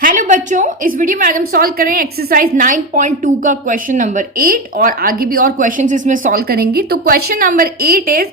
Hello बच्चों, इस video में आज हम सॉल्व करें एक्सरसाइज 9.2 का क्वेश्चन नंबर 8 और आगे भी और क्वेश्चंस इसमें सॉल्व करेंगे। तो question number 8 is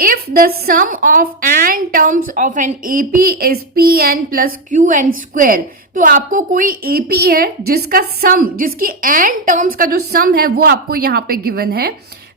if the sum of n terms of an AP is P n plus Q n square. तो आपको कोई एपी है जिसका सम, जिसकी एन टर्म्स का जो सम है वो आपको यहां पे गिवन है,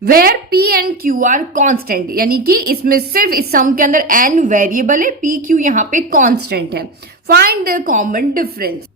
where P and Q are constant, यानी कि इसमें सिर्फ इस सम के अंदर एन वेरिएबल है, पी क्यू यहां पे कांस्टेंट है। Find the common difference.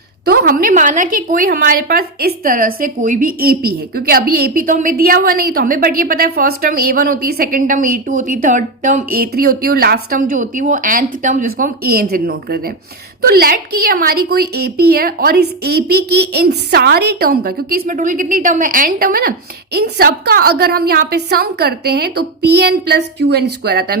तो हमने माना कि कोई हमारे पास इस तरह से कोई भी एपी है, क्योंकि अभी एपी तो हमें दिया हुआ नहीं, तो हमें बट ये पता है फर्स्ट टर्म ए1 होती है, सेकंड टर्म ए2 होती है, थर्ड टर्म ए3 होती है और लास्ट टर्म जो होती है वो nth टर्म, जिसको हम एन से डिनोट करते हैं। तो लेट की ये हमारी कोई एपी है और इस एपी की इन सारी टर्म का, क्योंकि इसमें टोटल कितनी टर्म है, एन टर्म है ना, इन सब का अगर हम यहाँ पे सम करते हैं तो P n plus Q n square आता है।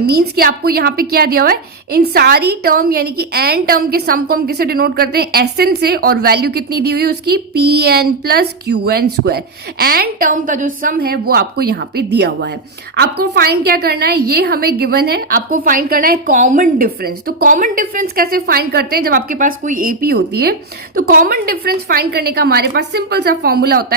मीन्स कि आपको यहाँ पे क्या दिया हुआ है, इन सारी टर्म यानी कि एन टर्म के सम को हम किसे डिनोट करते हैं, एस एन से, और वैल्यू कितनी दी हुई है उसकी, P n plus Q n square. N term का जो सम है वो आपको यहाँ पे दिया हुआ है। आपको फाइंड क्या करना है, ये हमें गिवन है, आपको फाइंड करना है कॉमन डिफरेंस। तो कॉमन डिफरेंस कैसे फाइंड करते हैं, जब आपके पास कोई एपी होती है तो कॉमन डिफरेंस फाइंड करने का हमारे पास सिंपल सा फॉर्मूला होता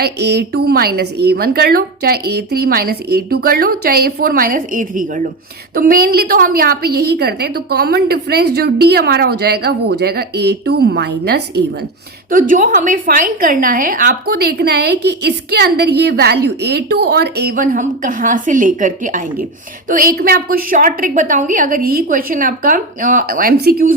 है, a2 माइनस a1 कर लो, चाहे a3 माइनस a2 कर लो, चाहे a4 माइनस a3 कर लो। तो मेनली तो हम यहाँ पे यही करते हैं। तो कॉमन डिफरेंस जो d हमारा हो जाएगा वो हो जाएगा a2 माइनस a1। तो जो हमें फाइंड करना है, आपको देखना है कि इसके अंदर ये वैल्यू a2 और a1 हम कहां से लेकर के आएंगे। तो एक मैं आपको शॉर्ट ट्रिक बताऊंगी, अगर यही क्वेश्चन आपका एमसीक्यूज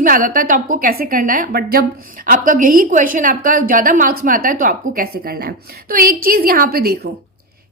में आ जाता है तो आपको कैसे करना है, बट जब आपका यही क्वेश्चन आपका ज्यादा मार्क्स में आता है तो आपको कैसे करना है। तो एक चीज यहां पे देखो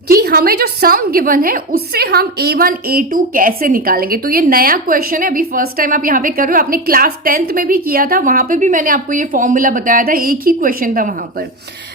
कि हमें जो सम गिवन है उससे हम a1 a2 कैसे निकालेंगे। तो ये नया क्वेश्चन है, अभी फर्स्ट टाइम आप यहाँ पे कर रहे हो, आपने क्लास 10th में भी किया था, वहां पे भी मैंने आपको ये फॉर्मूला बताया था, एक ही क्वेश्चन था वहां पर।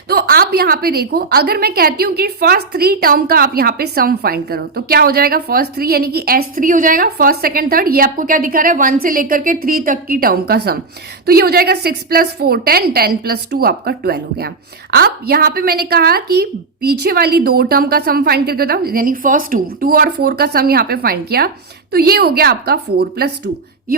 तो अब यहाँ पे देखो, अगर मैं कहती हूँ कि फर्स्ट 3 टर्म का आप यहाँ पे सम फाइंड करो तो क्या हो जाएगा, फर्स्ट 3 यानी कि S3 हो जाएगा, फर्स्ट सेकंड थर्ड, ये आपको क्या दिखा रहा है 1 से लेकर के 3 तक की टर्म का सम। तो ये हो जाएगा 6 प्लस 4 10, 10 प्लस 2 आपका 12 हो गया। अब यहाँ पे मैंने कहा कि पीछे वाली 2 टर्म का सम फाइंड करके बताओ, यानी फर्स्ट 2 और 4 का सम यहाँ पे फाइंड किया, तो ये हो गया आपका 4 प्लस 2, ये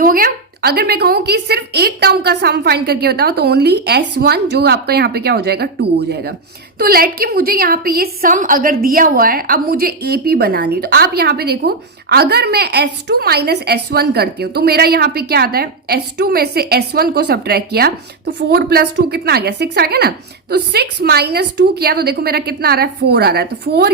हो गया। अगर मैं कहूं कि सिर्फ एक टर्म का सम फाइंड करके बताओ तो ओनली S1 जो आपका यहाँ पे क्या हो जाएगा 2 हो जाएगा। तो लेट के मुझे यहाँ पे ये सम अगर दिया हुआ है, अब मुझे एपी बनानी है। तो आप यहाँ पे देखो, अगर मैं S2 माइनस S1 करती हूँ तो मेरा यहाँ पे क्या आता है, S2 में से S1 को सब्ट्रैक्ट किया तो 4 प्लस 2 कितना आ गया, 6 आ गया ना। तो 6 माइनस 2 किया तो देखो मेरा कितना आ रहा है, 4 आ रहा है। तो 4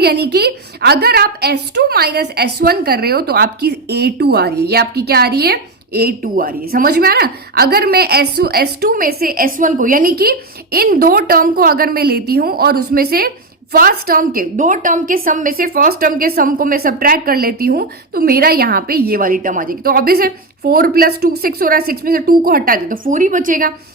यानी कि अगर आप S2 माइनस S1 कर रहे हो तो आपकी A2 आ रही है, ये आपकी क्या आ रही है, A2 आ रही है। समझ में आ रहा। अगर मैं S2 में से S1 को, यानी कि इन 2 टर्म को अगर मैं लेती हूं और उसमें से फर्स्ट टर्म के 2 टर्म के सम में से फर्स्ट टर्म के सम को मैं सब्ट्रैक्ट कर लेती हूं तो मेरा यहाँ पे ये वाली टर्म आ जाएगी। तो ऑब्वियस है 4 प्लस 2 6 हो रहा है, 6 में से 2 को हटा दे तो 4 ही बचेगा।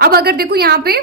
अब अगर देखो यहाँ पे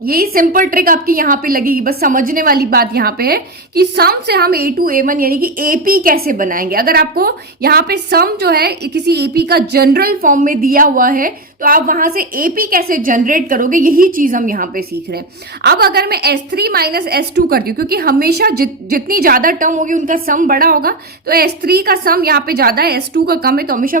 यही सिंपल ट्रिक आपकी यहाँ पे लगेगी, बस समझने वाली बात यहाँ पे है कि सम से हम A2 A1 यानी कि एपी कैसे बनाएंगे। अगर आपको यहाँ पे सम जो है किसी एपी का जनरल फॉर्म में दिया हुआ है तो आप वहां से एपी कैसे जनरेट करोगे, यही चीज हम यहाँ पे सीख रहे हैं। अब अगर मैं S3 माइनस S2 करती हूँ, क्योंकि हमेशा जितनी ज्यादा टर्म होगी उनका सम बड़ा होगा, तो S3 का सम यहाँ पे ज्यादा है, S2 का कम है, तो हमेशा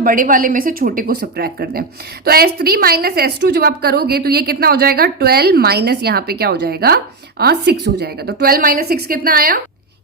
बड़े वाले में से छोटे को सब्ट्रैक्ट कर दें। तो S3 माइनस S2 जब आप करोगे तो ये कितना हो जाएगा, 12 माइनस यहाँ पे क्या हो जाएगा, 6 हो जाएगा। तो 12 माइनस 6 कितना आया,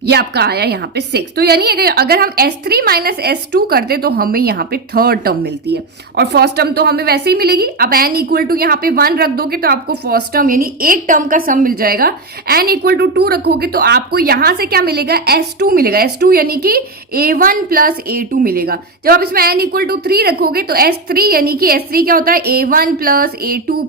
ये आपका आया यहाँ पे 6। तो यानी अगर हम S3 माइनस S2 करते तो हमें यहाँ पे थर्ड टर्म मिलती है, और फर्स्ट टर्म तो हमें वैसे ही मिलेगी। अब n इक्वल टू यहाँ पे 1 रख दोगे तो आपको फर्स्ट टर्म यानी एक टर्म का सम मिल जाएगा। n इक्वल टू 2 रखोगे तो आपको यहाँ से क्या मिलेगा, S2 मिलेगा, S2 यानी कि A1 प्लस A2 मिलेगा। जब आप इसमें n इक्वल टू 3 रखोगे तो S3 यानी कि S3 क्या होता है, A1 plus A2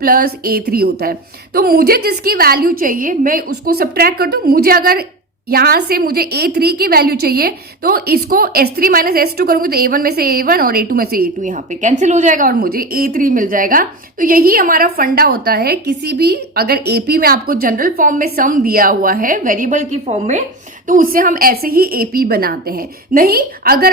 plus A3 होता है। तो मुझे जिसकी वैल्यू चाहिए मैं उसको सब्ट्रैक्ट कर दूं। मुझे अगर यहां से मुझे A3 की वैल्यू चाहिए तो इसको S3 माइनस S2 करूंगी तो A1 में से A1 और A2 में से A2 यहाँ पे कैंसिल हो जाएगा और मुझे A3 मिल जाएगा। तो यही हमारा फंडा होता है, किसी भी अगर AP में आपको जनरल फॉर्म में सम दिया हुआ है वेरिएबल की फॉर्म में तो उससे हम ऐसे ही AP बनाते हैं। नहीं, अगर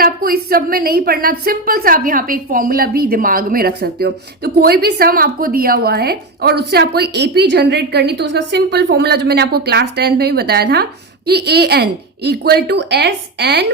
आपको इस सब में नहीं पढ़ना, सिंपल से आप यहाँ पे एक फॉर्मूला भी दिमाग में रख सकते हो। तो कोई भी सम आपको दिया हुआ है और उससे आपको AP जनरेट करनी, तो उसका सिंपल फॉर्मूला जो मैंने आपको क्लास 10 में भी बताया था कि AN equal to SN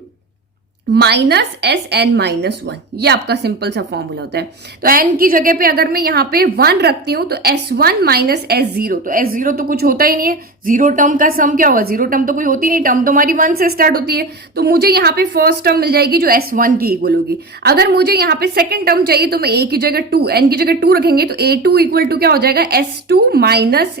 minus S n minus one, ये आपका सिंपल सा फॉर्मूला होता है। तो एन की जगह पे अगर मैं यहाँ पे वन रखती हूं तो S one minus S zero, तो एस जीरो तो कुछ होता ही नहीं है, जीरो टर्म का सम क्या होगा, जीरो टर्म तो कोई होती नहीं, टर्म तो हमारी वन से स्टार्ट होती है। तो मुझे यहाँ पे फर्स्ट टर्म मिल जाएगी जो एस वन की इक्वल होगी। अगर मुझे यहाँ पे सेकंड टर्म चाहिए तो मैं ए की जगह टू, एन की जगह टू रखेंगे तो ए टू इक्वल टू क्या हो जाएगा, S two minus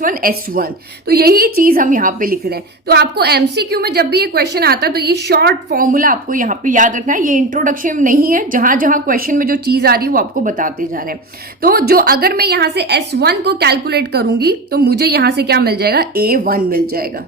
one S one. तो यही चीज हम यहाँ पे लिख रहे हैं। तो आपको एमसीक्यू में जब भी ये क्वेश्चन आता है तो ये शॉर्ट फॉर्मूला आपको यहाँ पे याद रखना है, ये इंट्रोडक्शन में नहीं है, जहां जहां क्वेश्चन में जो चीज आ रही है वो आपको बताते जा रहे हैं। तो जो अगर मैं यहां से S1 को कैलकुलेट करूंगी तो मुझे यहां से क्या मिल जाएगा, A1 मिल जाएगा।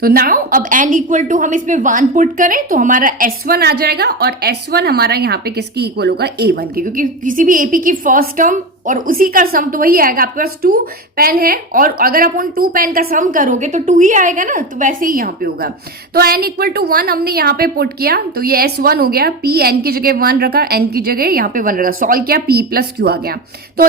तो नाउ अब n इक्वल टू हम इसमें 1 पुट करें तो हमारा S1 आ जाएगा, और S1 हमारा यहाँ पे किसकी इक्वल होगा, A1 के, क्योंकि किसी भी एपी की फर्स्ट टर्म और उसी का सम तो वही आएगा। आपके पास 2 पेन है और अगर आप उन 2 पेन का सम करोगे तो 2 ही आएगा ना, तो वैसे ही यहाँ पे होगा। तो n इक्वल टू 1 हमने यहाँ पे पुट किया तो ये S1 हो गया, P n की जगह 1 रखा, n की जगह यहाँ पे 1 रखा, सॉल्व किया, P प्लस Q आ गया। तो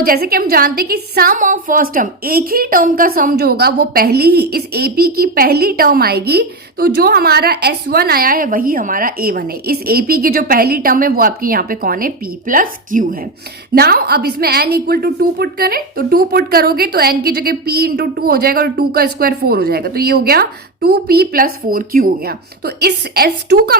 जैसे कि हम जानते हैं कि सम ऑफ फर्स्ट टर्म, एक ही टर्म का सम जो होगा वो पहली ही इस AP की पहली टर्म आएगी, तो जो हमारा S1 आया है वही हमारा A1 है। इस AP की जो पहली टर्म है वो आपकी यहाँ पे कौन है, P प्लस Q है। नाउ अब इसमें n इक्वल टू 2 पुट करें तो 2 पुट करोगे तो n की जगह p इंटू 2 हो जाएगा और 2 का स्क्वायर 4 हो जाएगा, तो ये हो गया 2p प्लस 4q हो गया। तो इस S2 का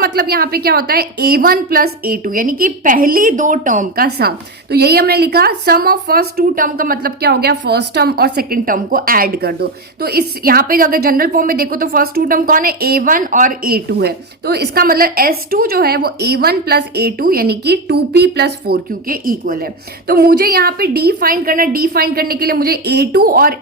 मतलब यहाँ पे क्या होता है, A1 प्लस A2, यानी कि पहली 2 टर्म का सम। तो यही हमने लिखा, सम ऑफ फर्स्ट 2 टर्म का मतलब क्या हो गया, फर्स्ट टर्म और सेकंड टर्म को ऐड कर दो। तो इस यहाँ पे अगर जनरल फॉर्म में देखो तो फर्स्ट 2 टर्म कौन है, A1 और A2 है। तो इसका मतलब S2 जो है वो A1 प्लस A2 यानी कि 2p प्लस 4q के इक्वल है। तो मुझे यहाँ पे डी फाइंड करना, डी फाइंड करने के लिए मुझे A2 और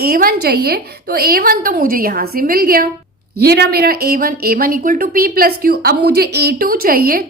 A1 चाहिए, तो A1 तो मुझे यहां से मिल गया, ये रहा मेरा A1 equal to P plus Q। अब मुझे A2 चाहिए,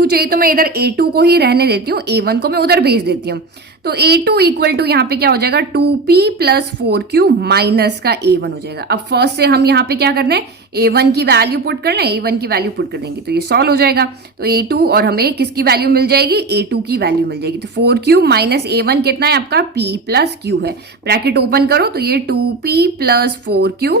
तो मैं इधर A2 को ही रहने देती हूँ, A1 को मैं उधर भेज देती हूँ। तो A2 इक्वल टू यहाँ पे क्या हो जाएगा, 2p प्लस 4q माइनस का A1 हो जाएगा। अब फर्स्ट से हम यहाँ पे क्या करना है, A1 की वैल्यू पुट करना है, A1 की वैल्यू पुट कर देंगे तो ये सॉल्व हो जाएगा। तो A2 और हमें किसकी वैल्यू मिल जाएगी, A2 की वैल्यू मिल जाएगी। तो 4q माइनस A1 कितना है आपका, P प्लस Q है। ब्रैकेट ओपन करो तो ये 2p plus 4q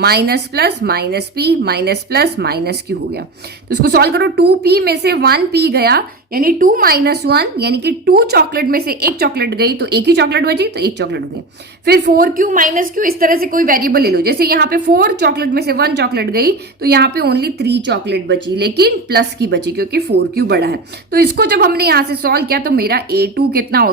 minus plus minus p minus plus minus q हो गया। तो इसको सॉल्व करो, 2p में से 1p गया यानी 2 माइनस 1, यानी कि 2 चॉकलेट में से एक चॉकलेट गई तो एक ही चॉकलेट बची, तो एक चॉकलेट हो गई। फिर 4q माइनस q, इस तरह से कोई वेरिएबल ले लो, जैसे यहाँ पे 4 चॉकलेट में से 1 चॉकलेट गई तो यहाँ पे ओनली 3 चॉकलेट बची, लेकिन प्लस की बची क्योंकि 4q बड़ा है। तो इसको जब हमने यहाँ से सॉल्व किया तो मेरा A2 कितना हो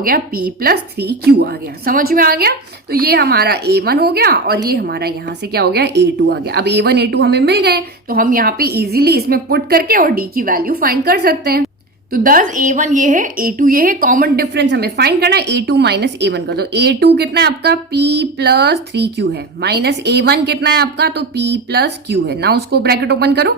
गया, P प्लस 3q आ गया। समझ में आ गया। तो ये हमारा A1 हो गया और ये हमारा यहाँ से क्या हो गया, A2 आ गया। अब A1 A2 हमें मिल गए तो हम यहाँ पे इजीली इसमें पुट करके और D की वैल्यू फाइंड कर सकते हैं। तो 10 A1 ये है, A2 ये है, कॉमन डिफरेंस हमें फाइंड करना है, A2 माइनस A1 कर दो। A2 कितना है आपका, P प्लस 3q है, माइनस A1 कितना है आपका, तो P प्लस q है ना। उसको ब्रैकेट ओपन करो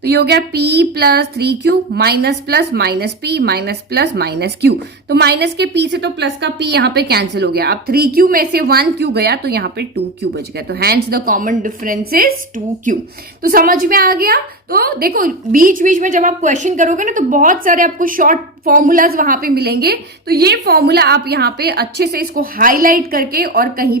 तो ये हो गया P plus 3q minus plus minus P minus plus minus q। तो माइनस के P से तो प्लस का P यहाँ पे कैंसिल हो गया। अब 3q में से 1q गया तो यहाँ पे 2q बच गया। तो hence the common difference is 2q। तो समझ में आ गया। तो देखो बीच बीच में जब आप क्वेश्चन करोगे ना तो बहुत सारे आपको शॉर्ट फॉर्मूलाज वहां पे मिलेंगे। तो ये फॉर्मूला आप यहाँ पे अच्छे से इसको हाईलाइट करके और कहीं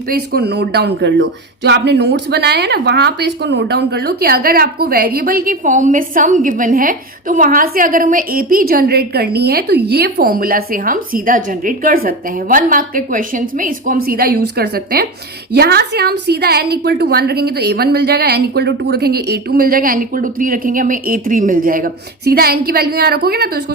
पे इसको नोट डाउन कर लो। जो आपने नोट्स बनाया है ना वहां पे इसको नोट डाउन कर लो कि अगर आपको वेरिएबल की फॉर्म में सम गिवन है तो वहां से अगर हमें एपी जनरेट करनी है तो ये फॉर्मूला से हम सीधा जनरेट कर सकते हैं। 1 मार्क के क्वेश्चन में इसको हम सीधा यूज कर सकते हैं। यहां से हम सीधा n इक्वल टू 1 रखेंगे तो A1 मिल जाएगा, n इक्वल टू 2 रखेंगे A2 मिल जाएगा, n इक्वल टू 3 रखेंगे हमें A3 मिल जाएगा। सीधा n की वैल्यू यहाँ रखोगे ना तो इसको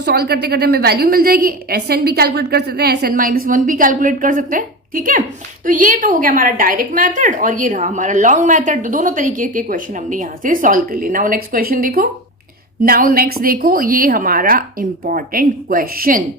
सॉल्व करते करते हमें वैल्यू मिल जाएगी। Sn भी कैलकुलेट कर सकते हैं, Sn माइनस 1 भी कैलकुलेट कर सकते हैं। ठीक है, तो ये तो हो गया हमारा डायरेक्ट मेथड और ये रहा हमारा लॉन्ग मेथड। तो दोनों तरीके के क्वेश्चन हमने यहाँ से सॉल्व कर लिए। नाउ नेक्स्ट क्वेश्चन देखो। ये हमारा important question.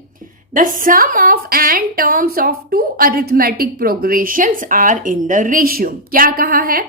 The sum of n terms of two arithmetic progressions are in the ratio। क्या कहा है,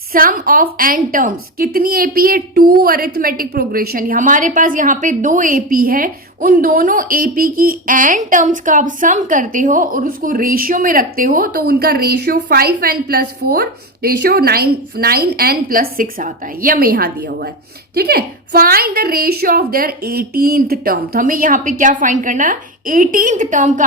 सम ऑफ n टर्म्स, कितनी एपी है, 2 अरिथमेटिक प्रोग्रेशन। हमारे पास यहाँ पे 2 एपी है, उन दोनों एपी की n टर्म्स का आप सम करते हो और उसको रेशियो में रखते हो तो उनका ratio 5n plus 4 ratio 9n plus 6 आता है। ये हमें यहाँ दिया हुआ है। ठीक है, find the ratio of their 18th term. तो हमें यहाँ पे क्या फाइंड करना है, 18th टर्म का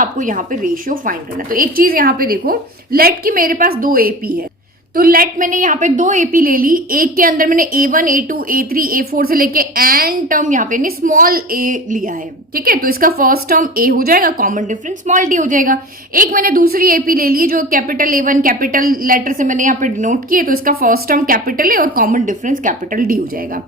आपको यहाँ पे रेशियो फाइंड करना। तो एक चीज यहाँ पे देखो, लेट कि मेरे पास 2 एपी है तो लेट मैंने यहाँ पे दो एपी ले ली, एक के अंदर मैंने A1 A2 A3 A4 से लेके एन टर्म यहाँ पे स्मॉल ए लिया है, ठीक है। तो इसका फर्स्ट टर्म ए हो जाएगा, कॉमन डिफरेंस स्मॉल डी हो जाएगा। एक मैंने दूसरी एपी ले ली जो कैपिटल A1 कैपिटल लेटर से मैंने यहाँ पे डिनोट किए, तो इसका फर्स्ट टर्म कैपिटल ए और कॉमन डिफरेंस कैपिटल डी हो जाएगा।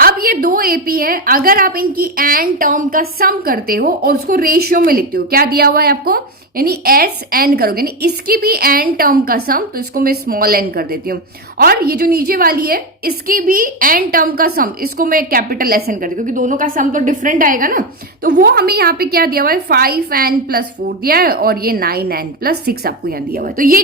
अब ये दो एपी है, अगर आप इनकी एन टर्म का सम करते हो और उसको रेशियो में लिखते हो, क्या दिया हुआ है आपको, यानी एस एन करोगे, यानी इसकी भी एन टर्म का सम, तो इसको मैं स्मॉल एन कर देती हूँ। और ये जो नीचे वाली है इसकी भी एन टर्म का सम, इसको मैं कैपिटल एस एन कर देती हूँ, क्योंकि दोनों का सम तो डिफरेंट आएगा ना। तो वो हमें यहाँ पे क्या दिया हुआ है, 5n+4 दिया है और ये 9n+6 आपको यहाँ दिया हुआ है। तो ये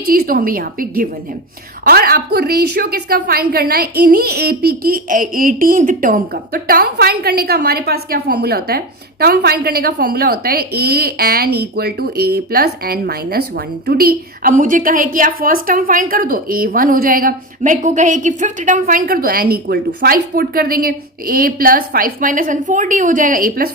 चीज तो हमें यहाँ पे गिवन है। और आपको रेशियो किसका फाइंड करना है, इन्हीं एपी की 18th टर्म का। तो टर्म फाइंड करने का हमारे पास क्या फॉर्मूला होता है, टर्म फाइंड करने का फॉर्मूला होता है an = a + n-1 d। अब मुझे कहे कि आप फर्स्ट टर्म फाइंड करो तो a1 हो जाएगा, मैं को कहे कि फिफ्थ टर्म फाइंड कर दो n = 5 पुट कर देंगे, a + 5 - 1 4d हो जाएगा, a +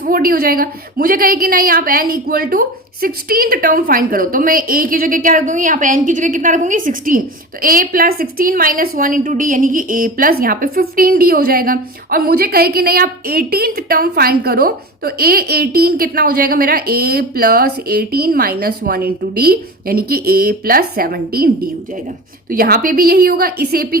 4d हो जाएगा। मुझे कहे कि नहीं आप n = 16th टर्म फाइंड करो, तो मैं a की जगह क्या रख दूंगी, यहाँ पे n की जगह कितना रखूंगी 16, तो a + 16 - 1 × d यानी कि a + यहाँ पे 15d हो जाएगा। और मुझे कहे कि नहीं आप 18th टर्म फाइंड करो, तो a 18 कितना हो जाएगा मेरा, a + 18 - 1 × d यानी कि a + 17d हो जाएगा। तो यहाँ पे भी यही होगा, इस एपी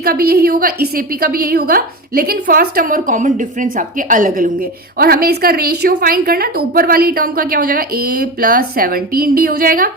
का भी यही होगा, इस एपी का भी यही होगा, लेकिन फर्स्ट टर्म और कॉमन डिफरेंस आपके अलग अलग होंगे। और हमें इसका रेशियो फाइंड करना है, तो ऊपर वाली टर्म का क्या हो जाएगा, a + 17d हो जाएगा,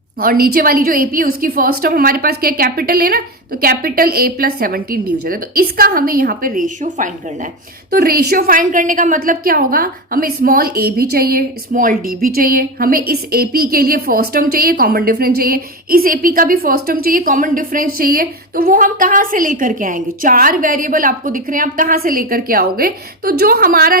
और नीचे वाली जो एपी है उसकी फर्स्ट टर्म हमारे पास क्या कैपिटल है ना, तो कैपिटल a + 17d हो जाएगा। तो इसका हमें यहाँ पे रेशियो फाइंड करना है। तो रेशियो फाइंड करने का मतलब क्या होगा, हमें स्मॉल a भी चाहिए, स्मॉल d भी चाहिए, हमें इस एपी के लिए फर्स्ट टर्म चाहिए, कॉमन डिफरेंस चाहिए, इस एपी का भी फर्स्ट टर्म चाहिए, कॉमन डिफरेंस चाहिए। तो वो हम कहां से लेकर के आएंगे, चार वेरिएबल आपको दिख रहे हैं, आप कहां से लेकर के आओगे, तो जो हमारा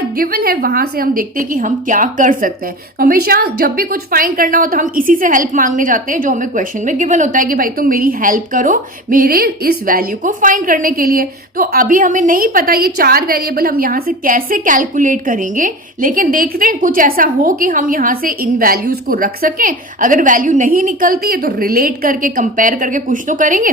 गिवन है वहां से हम देखते हैं कि हम क्या कर सकते हैं। हमेशा जब भी कुछ फाइंड करना हो तो हम इसी से हेल्प मांगने जाते हैं जो हमें क्वेश्चन में गिवन होता है कि भाई तुम मेरी हेल्प करो मेरे इस वैल्यू को फाइंड करने के लिए। तो अभी हमें नहीं पता ये चार वेरिएबल हम यहां से कैसे कैलकुलेट करेंगे, लेकिन देखते हैं कुछ ऐसा हो कि हम यहां से इन वैल्यूज को रख सकें। अगर वैल्यू नहीं निकलती है तो रिलेट करके कंपेयर करके कुछ तो करेंगे।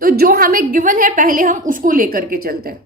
तो जो हमें गिवन है पहले हम उसको लेकर के चलते हैं,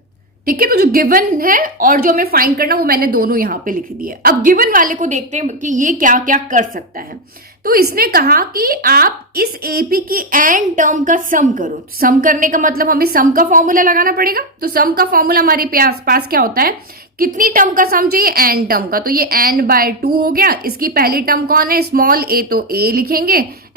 ठीक है। तो जो गिवन है और जो हमें फाइंड करना वो मैंने दोनों यहां पे लिख दिए। अब गिवन वाले को देखते हैं कि ये क्या क्या कर सकता है। तो इसने कहा कि आप इस एपी की एन टर्म का सम करो। सम करने का मतलब हमें सम का फॉर्मूला लगाना पड़ेगा। तो सम का फॉर्मूला हमारे पास क्या होता है, कितनी टर्म का सम चाहिए, एन टर्म का। तो ये n/2 हो गया। इसकी पहली टर्म कौन है, स्मॉल a, तो a लिखेंगे,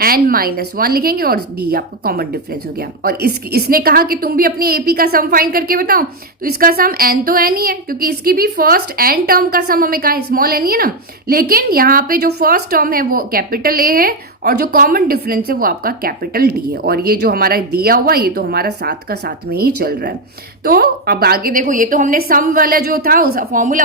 n-1 लिखेंगे और d आपका कॉमन डिफरेंस हो गया। और इसने कहा कि तुम भी अपनी एपी का सम फाइंड करके बताओ। तो इसका सम n तो n ही है, क्योंकि इसकी भी फर्स्ट n टर्म का सम हमें कहा है स्मॉल n ही है ना। लेकिन यहाँ पे जो फर्स्ट टर्म है वो कैपिटल A है और जो कॉमन डिफरेंस है वो आपका कैपिटल D है। और ये जो हमारा दिया हुआ ये तो हमारा साथ का साथ में ही चल रहा है। तो अब आगे देखो, ये तो हमने सम वाला जो था उस फॉर्मूला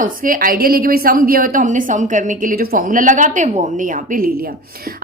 उसके आइडिया लेके, भाई सम दिया हुआ तो हमने सम करने के लिए जो फॉर्मूला लगाते हैं वो हमने यहाँ पे ले लिया।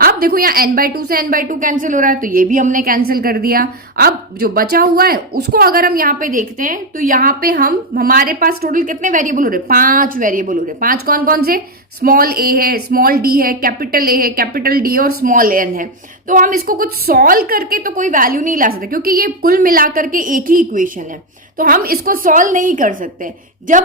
अब देखो यहाँ n/2 से n/2 कैंसिल हो रहा है, तो ये भी हमने कैंसिल कर दिया। अब जो बचा हुआ है उसको अगर हम यहाँ पे देखते हैं तो यहाँ पे हमारे पास टोटल कितने वेरिएबल हो रहे हैं, 5 वेरिएबल हो रहे हैं। 5 कौन कौन से, स्मॉल a है, स्मॉल d है, कैपिटल A है, कैपिटल D और स्मॉल n है। तो हम इसको कुछ सॉल्व करके तो कोई वैल्यू नहीं ला सकते, क्योंकि ये कुल मिलाकर के एक ही इक्वेशन है। तो हम इसको सॉल्व नहीं कर सकते। जब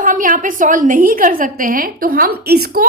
हम यहाँ पे सॉल्व नहीं कर सकते हैं तो हम इसको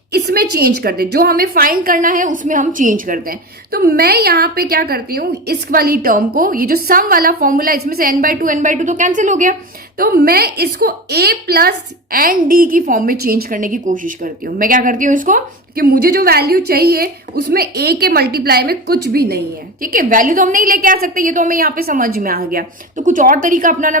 इसमें चेंज कर दे, जो हमें फाइंड करना है उसमें हम चेंज करते हैं। तो मैं यहाँ पे क्या करती हूँ, इस वाली टर्म को, ये जो सम वाला फॉर्मूला इसमें से n/2 तो कैंसिल हो गया, तो मैं इसको a + n/d की फॉर्म में चेंज करने की कोशिश करती हूँ। मैं क्या करती हूँ इसको, कि मुझे जो वैल्यू चाहिए उसमें a के मल्टीप्लाई में कुछ भी नहीं है, ठीक है। वैल्यू तो हम नहीं लेके आ सकते, ये तो हमें यहाँ पे समझ में आ गया। तो कुछ और तरीका अपनाना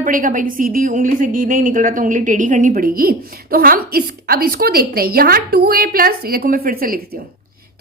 पड़ेगा भाई, सीधी उंगली से घी नहीं निकल रहा तो उंगली टेढ़ी करनी पड़ेगी। तो हम अब इसको देखते हैं। यहाँ 2a + देखो मैं फिर से लिखती हूँ,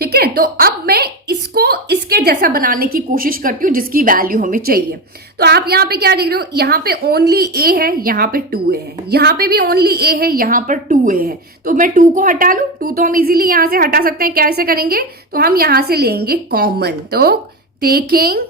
ठीक है। तो अब मैं इसको इसके जैसा बनाने की कोशिश करती हूँ जिसकी वैल्यू हमें चाहिए। तो आप यहाँ पे क्या देख रहे हो, यहाँ पे ओनली a है, यहाँ पे 2a है, यहाँ पे भी ओनली a है, यहाँ पर 2a है। तो मैं 2 को हटा लूं, 2 तो हम इजीली यहाँ से हटा सकते हैं। कैसे करेंगे, तो हम यहाँ से लेंगे कॉमन। तो टेकिंग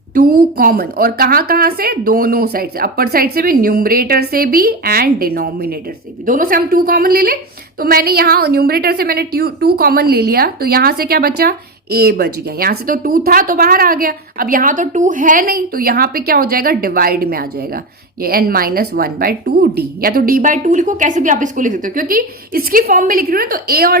2 कॉमन, और कहां से, दोनों साइड से, अपर साइड से भी, न्यूमरेटर से भी एंड डिनोमिनेटर से भी, दोनों से हम 2 कॉमन ले लें। तो मैंने यहाँ न्यूमरेटर से मैंने 2 कॉमन ले लिया, तो यहां से क्या बचा, ए बच गया। यहां से तो 2 था तो बाहर आ गया, अब यहां तो 2 है नहीं तो यहां पे क्या हो जाएगा, डिवाइड में आ जाएगा, ये n-1/2d, या तो d/2 लिखो, कैसे भी आप इसको लिख सकते हो, क्योंकि इसकी फॉर्म में लिख रही हूँ ना, तो a और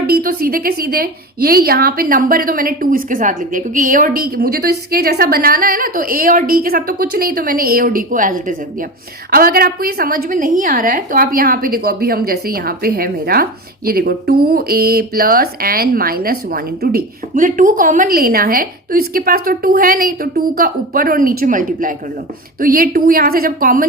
d तो सीधे के सीधे, ये यहाँ पे नंबर है तो मैंने 2 इसके साथ लिख दिया, क्योंकि a और d मुझे तो इसके जैसा बनाना है ना, तो a और d के साथ तो कुछ नहीं, तो मैंने a और d को एज इट इज रख दिया। अब अगर आपको ये समझ में नहीं आ रहा है तो आप यहाँ पे देखो, अभी हम जैसे यहाँ पे है मेरा, ये देखो 2a + n-1 × d, मुझे 2 कॉमन लेना है, तो इसके पास तो 2 है नहीं, तो 2 का ऊपर और नीचे मल्टीप्लाई कर लो, तो ये 2 यहां से जब कॉमन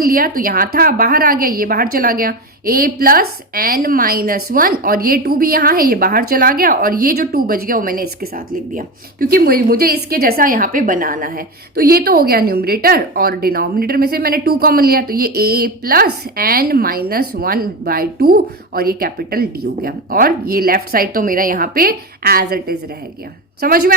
लिया तो यहां था, बाहर आ गया, ये बाहर चला गया, a + n-1, और ये 2 भी यहां है, ये बाहर चला गया, और ये जो 2 बच गया वो मैंने इसके साथ लिख दिया, क्योंकि मुझे इसके जैसा यहाँ पे बनाना है। तो ये तो हो गया न्यूमरेटर, और डिनोमिनेटर में से मैंने 2 कॉमन लिया, तो ये a + n-1/2, और ये कैपिटल D हो गया, और ये लेफ्ट साइड तो मेरा यहाँ पे एज इट इज रह गया। समझ में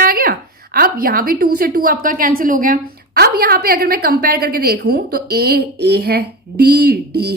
आ गया? अब यहाँ भी 2 से 2 आपका कैंसिल हो गया। अब यहाँ पे अगर मैं कंपेयर करके देखूं तो a है, d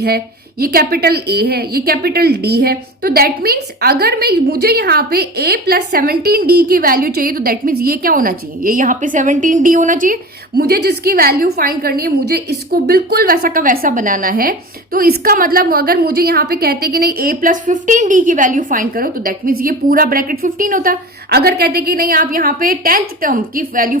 है, ये कैपिटल A है, ये कैपिटल D है, तो दैट मीन्स अगर मुझे यहाँ पे a + 17d की वैल्यू चाहिए, तो दैट मीन्स ये क्या होना चाहिए, ये यहाँ पे 17d होना चाहिए। मुझे जिसकी वैल्यू फाइंड करनी है, मुझे इसको बिल्कुल वैसा का वैसा बनाना है, तो इसका मतलब अगर मुझे यहाँ पे कहते कि नहीं a + 15d की वैल्यू फाइंड करो, तो दैट मीन्स ये पूरा ब्रैकेट 15 होता। अगर कहते कि नहीं आप यहाँ पे 10th टर्म की वैल्यू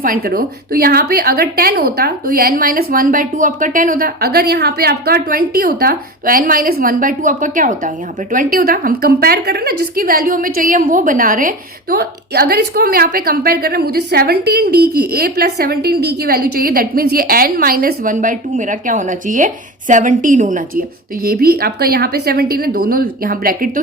फाइंड करो, तो यहाँ पे अगर 10 होता तो ये n-1/2 आपका 10 होता। अगर यहाँ पे आपका 20 होता तो n-1/2 आपका क्या होता है, यहाँ पे 20 होता। हम कंपेयर कर रहे हैं ना, जिसकी वैल्यू हमें चाहिए हम वो बना रहे हैं। तो अगर इसको हम यहाँ पे कंपेयर कर रहे हैं, मुझे 17d की a + 17d की वैल्यू चाहिए, दैट मीन्स ये n-1/2 मेरा क्या होना चाहिए, 17 होना चाहिए। तो ये भी आपका यहाँ पे 17 है, दोनों यहाँ ब्रैकेट तो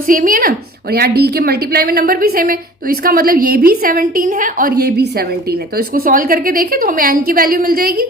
सेम ही है ना, और यहाँ d के मल्टीप्लाई में नंबर भी सेम है, तो इसका मतलब ये भी 17 है और ये भी 17 है। तो इसको सॉल्व करके देखें तो हमें n की वैल्यू मिल जाएगी।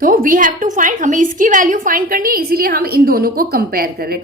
तो वी हैव टू फाइंड, हमें इसकी वैल्यू फाइंड करनी है, इसीलिए हम इन दोनों को कंपेयर कर रहे हैं।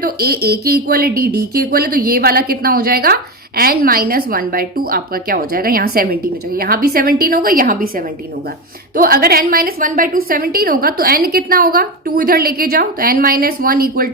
तो a के इक्वल है, d के इक्वल है, तो ये वाला कितना हो जाएगा, n-1/2 आपका क्या हो जाएगा, यहाँ 17 हो जाएगा, यहाँ भी 17 होगा, यहाँ भी 17 होगा। तो अगर n-1/2 17 होगा तो n कितना होगा, 2 इधर लेके जाओ, तो n-1 = 17 ×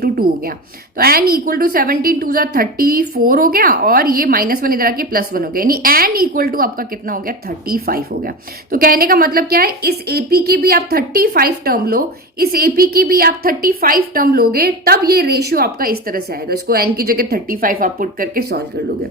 2 हो गया, तो n = 17 2 = 34 हो गया, और ये -1 इधर आके +1 हो गया, यानी n = आपका कितना हो गया, 35 हो गया। तो कहने का मतलब क्या है, इस AP की भी आप 35 टर्म लो, इस AP की भी आप 35 टर्म लोगे, तब ये रेशियो आपका इस तरह से आएगा। इसको n की जगह 35 आप पुट करके सॉल्व कर लोगे।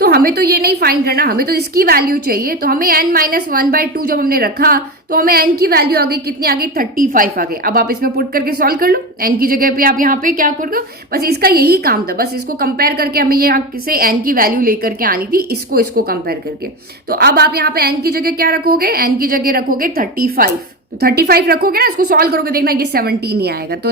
तो हमें तो ये नहीं फाइंड करना, हमें तो इसकी वैल्यू चाहिए। तो हमें n-1/2 जब हमने रखा तो हमें n की वैल्यू आ गई, कितनी आ गई, 35 आ गई। अब आप इसमें पुट करके सॉल्व कर लो, n की जगह पे आप यहाँ पे क्या पुट करो, बस इसका यही काम था, बस इसको कंपेयर करके हमें यहाँ से n की वैल्यू लेकर के आनी थी, इसको कंपेयर करके। तो अब आप यहाँ पे n की जगह क्या रखोगे, n की जगह रखोगे 35, तो 35 रखोगे ना, इसको सॉल्व करोगे, देखना ये 17 ही आएगा। तो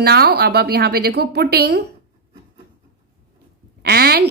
नाउ अब आप यहाँ पे देखो, पुटिंग n =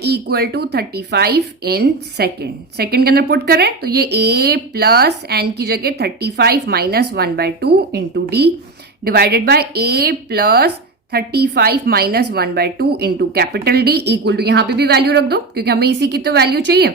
35 इन सेकेंड के अंदर पुट करें, तो ये a + n की जगह 35 - 1/2 × d divided by a + 35 - 1/2 × capital D equal to, यहाँ पे भी वैल्यू रख दो क्योंकि हमें इसी की तो वैल्यू चाहिए,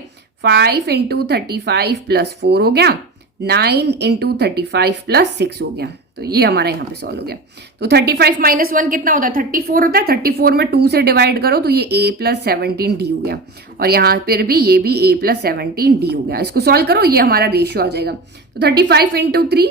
5 × 35 + 4 हो गया, 9 × 35 + 6 हो गया। तो ये हमारा यहाँ पे सॉल्व हो गया। तो 35 - 1 कितना होता है, 34 होता है। 34 में 2 से डिवाइड करो तो ये a + 17d हो गया, और यहाँ पर भी ये भी a + 17d हो गया। इसको सॉल्व करो, ये हमारा रेशियो आ जाएगा। तो 35 × 3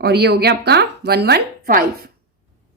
और ये हो गया आपका 115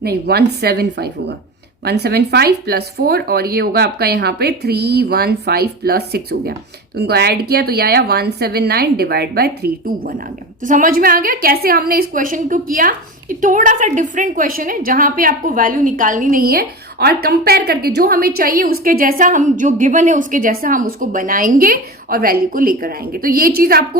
नहीं 175 होगा, 175 + 4, और ये होगा आपका यहाँ पे 315 + 6 हो गया। तो उनको ऐड किया तो ये आया 179 डिवाइड बाय 321 आ गया। तो समझ में आ गया कैसे हमने इस क्वेश्चन को किया। ये थोड़ा सा डिफरेंट क्वेश्चन है, जहां पे आपको वैल्यू निकालनी नहीं है, और कंपेयर करके जो हमें चाहिए उसके जैसा, हम जो गिवन है उसके जैसा हम उसको बनाएंगे और वैल्यू को लेकर आएंगे। तो ये चीज आपको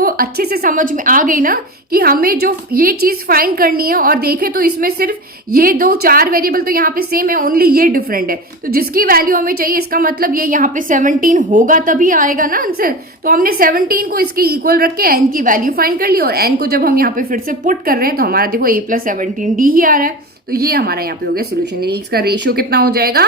अच्छे से समझ में आ गई ना, कि हमें जो ये चीज फाइंड करनी है, और देखे तो इसमें सिर्फ ये 4 वेरिएबल तो यहाँ पे सेम है, ओनली ये डिफरेंट है। तो जिसकी वैल्यू हमें चाहिए, इसका मतलब ये यहाँ पे 17 होगा तभी आएगा ना आंसर। तो हमने 17 को इसके इक्वल रख के n की वैल्यू फाइंड कर ली, और n को जब हम यहाँ पे फिर से पुट कर रहे हैं तो हमारा देखो a + 17d ही आ रहा है। तो ये हमारा यहाँ पे हो गया सोल्यूशन। इसका रेशियो कितना हो जाएगा,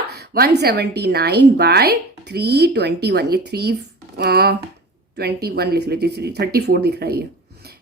179/321। ये 321 लिख लेते, 34 दिख रहा है ये।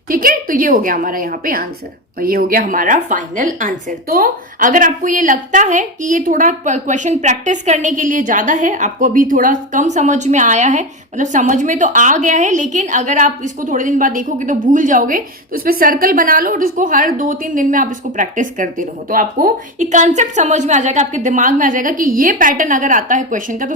ठीक है, तो ये हो गया हमारा यहाँ पे आंसर और ये हो गया हमारा फाइनल आंसर। तो अगर आपको ये लगता है कि ये थोड़ा क्वेश्चन प्रैक्टिस करने के लिए ज्यादा है, आपको अभी थोड़ा कम समझ में आया है, मतलब समझ में तो आ गया है लेकिन अगर आप इसको थोड़े दिन बाद देखोगे तो भूल जाओगे, तो इस पे सर्कल बना लो और उसको हर 2-3 दिन में आप इसको प्रैक्टिस करते रहो, तो आपको ये कंसेप्ट समझ में आ जाएगा, आपके दिमाग में आ जाएगा कि ये पैटर्न अगर आता है क्वेश्चन का तो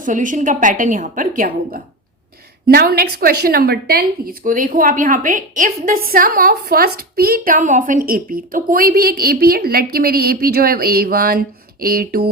सोल्यूशन का पैटर्न यहाँ पर क्या होगा। नाउ नेक्स्ट क्वेश्चन नंबर 10, इसको देखो आप यहाँ पे, if the sum of first P term of an AP, तो कोई भी एक एपी है, लेट की मेरी एपी जो है A1 A2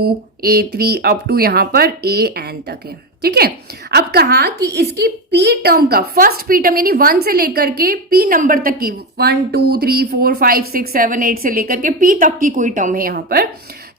A3 up to यहाँ पर AN तक है, ठीक है। अब कहा कि इसकी पी टर्म का फर्स्ट पी टर्म यानी 1 से लेकर के पी नंबर तक की 1 2 3 4 5 6 7 8 से लेकर के पी तक की कोई टर्म है यहाँ पर,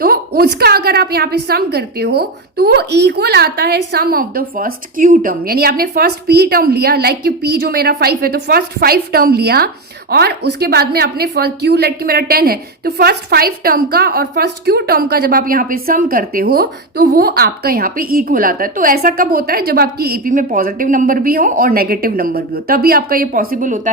तो उसका अगर आप यहाँ पे सम करते हो तो वो इक्वल आता है sum of the first Q term, यानी आपने फर्स्ट पी टर्म लिया, लाइक कि पी जो मेरा 5 है तो फर्स्ट 5 टर्म लिया और उसके बाद में आपने क्यू लेट कि मेरा 10 है तो फर्स्ट 5 टर्म का और फर्स्ट क्यू टर्म का जब आप यहाँ पे सम करते हो तो वो आपका यहाँ पे इक्वल आता है। तो ऐसा कब होता है, जब आपकी एपी में पॉजिटिव नंबर भी हो और नेगेटिव नंबर भी हो, तभी आपका ये पॉसिबल होता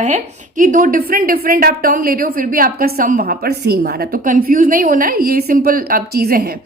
है कि दो डिफरेंट आप टर्म ले रहे हो फिर भी आपका सम वहां पर सेम आ रहा है। तो कंफ्यूज नहीं होना है, ये सिंपल अब चीजें हैं।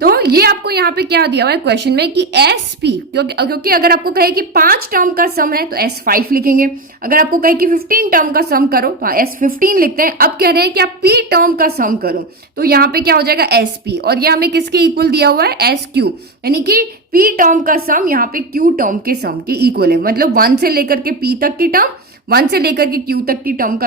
तो ये आपको यहाँ पे क्या दिया हुआ है क्वेश्चन में कि एस पी, क्योंकि अगर आपको कहे कि 5 टर्म का सम है तो S5 लिखेंगे, अगर आपको कहे कि 15 टर्म का सम करो तो S15 लिखते हैं। अब कह रहे हैं कि आप पी टर्म का सम करो तो यहाँ पे क्या हो जाएगा SP, और ये हमें किसके इक्वल दिया हुआ है SQ, यानी कि पी टर्म का सम यहाँ पे क्यू टर्म के सम के इक्वल है, मतलब 1 से लेकर के पी तक की टर्म 1 से लेकर के क्यू तक की टर्म का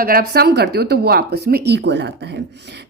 अगर आप सम करते हो तो वो आपस में इक्वल आता है।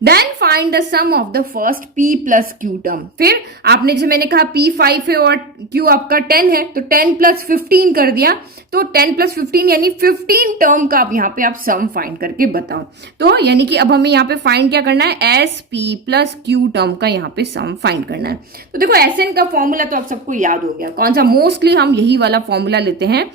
Then find the sum of the first P plus Q term, फिर आपने जैसे मैंने कहा पी 5 है और क्यू आपका 10 है तो 10 प्लस 15 कर दिया, तो 10 प्लस 15 यानी 15 टर्म का आप यहाँ पे आप सम फाइंड करके बताओ। तो यानी कि अब हमें यहाँ पे फाइंड क्या करना है, S P plus Q term का यहाँ पे सम फाइंड करना है। तो देखो SN का फॉर्मूला तो आप सबको याद हो गया, कौन सा, मोस्टली हम यही वाला फॉर्मूला लेते हैं,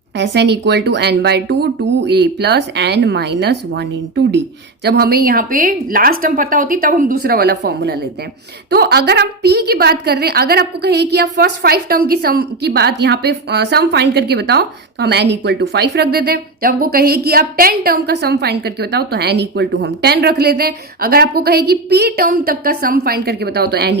Sn equal to n/2 2a plus n minus 1 into D. जब हमें यहाँ पे लास्ट टर्म पता होती तब हम दूसरा वाला फॉर्मूला लेते हैं। तो अगर हम p की बात कर रहे हैं, अगर आपको कहे कि आप फर्स्ट 5 टर्म की सम की बात यहाँ पे सम फाइंड करके बताओ तो हम n इक्वल टू 5 रख देते हैं। जब आपको कहे कि आप 10 टर्म का सम फाइंड करके बताओ तो n इक्वल टू हम 10 रख लेते हैं। अगर आपको कहे कि p टर्म तक का सम फाइंड करके बताओ तो n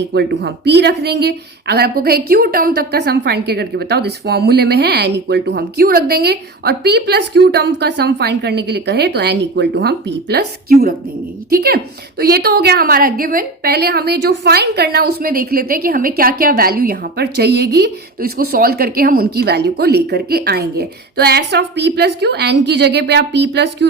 इक्वल टू हम p रख देंगे। अगर आपको कहे q टर्म तक का सम फाइंड करके बताओ तो इस फॉर्मूले में है n इक्वल टू हम q रख देंगे, और p प्लस क्यू टर्म का सम फाइंड करने के लिए कहे तो n इक्वल टू हम p प्लस क्यू रख देंगे, ठीक है। तो ये तो हो गया हमारा गिवन। पहले हमें जो फाइंड करना उसमें देख लेते हैं कि हमें क्या क्या वैल्यू यहाँ पर चाहिएगी, तो इसको सॉल्व करके हम उनकी वैल्यू को लेकर के आएंगे। तो S of p plus Q, n की जगह पे आप p प्लस क्यू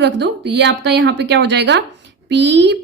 रख दो, तो ये आपका यहाँ पे क्या हो जाएगा p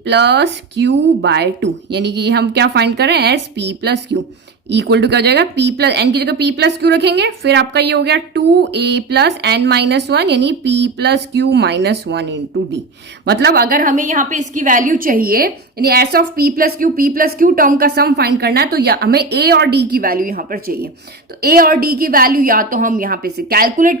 प्लस क्यू बाय 2, यानी कि हम क्या फाइंड कर रहे हैं, S p plus Q equal to क्या हो जाएगा, p प्लस n की जगह p प्लस क्यू रखेंगे, फिर आपका ये हो गया 2a प्लस n माइनस 1 यानी p plus Q minus 1 into D. मतलब अगर हमें यहाँ पे इसकी वैल्यू चाहिए, यानी S of p plus Q term का सम फाइंड करना है, तो या हमें a और d की वैल्यू यहाँ पर चाहिए। तो a और d की वैल्यू या तो हम यहाँ पे से कैलकुलेट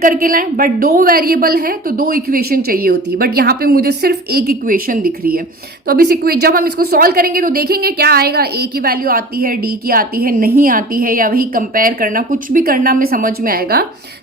करके लाएं, बट 2 वेरिएबल है तो 2 इक्वेशन चाहिए होती है, बट यहाँ पे मुझे सिर्फ एक इक्वेशन दिख रही है। तो अब जब हम इसको सॉल्व करेंगे तो देखेंगे क्या आएगा, a की वैल्यू आती है, d की आती है, नहीं आती है, या वही कंपेयर करना, कुछ भी करना हमें समझ में आएगा।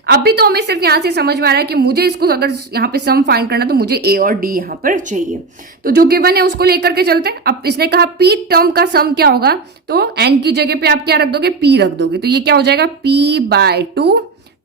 अभी तो हमें सिर्फ यहां से समझ में आ रहा है कि मुझे इसको अगर यहाँ पे सम फाइंड करना तो मुझे a और d यहाँ पर चाहिए। तो जो गिवन है उसको लेकर के चलते हैं। अब इसने कहा p टर्म का सम क्या होगा, तो n की जगह पे आप क्या रख दोगे, p रख दोगे, तो ये क्या हो जाएगा p by 2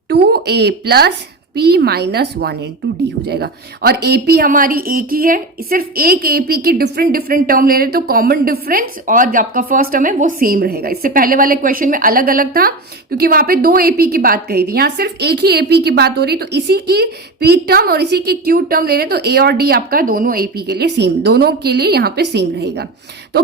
plus p minus 1 into D हो जाएगा। और AP हमारी एक ही है, सिर्फ एक AP की डिफरेंट टर्म ले रहे तो कॉमन डिफरेंस और जो आपका फर्स्ट टर्म है वो सेम रहेगा। इससे पहले वाले क्वेश्चन में अलग अलग था क्योंकि वहां पे 2 AP की बात कही थी, यहाँ सिर्फ एक ही AP की बात हो रही, तो इसी की P टर्म और इसी की Q टर्म ले रहे तो A और D आपका दोनों AP के लिए सेम, दोनों के लिए यहाँ पे सेम रहेगा। तो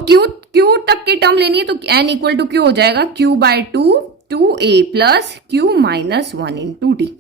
Q तक की टर्म लेनी है तो n इक्वल टू Q हो जाएगा, Q by 2a plus Q minus 1 into D.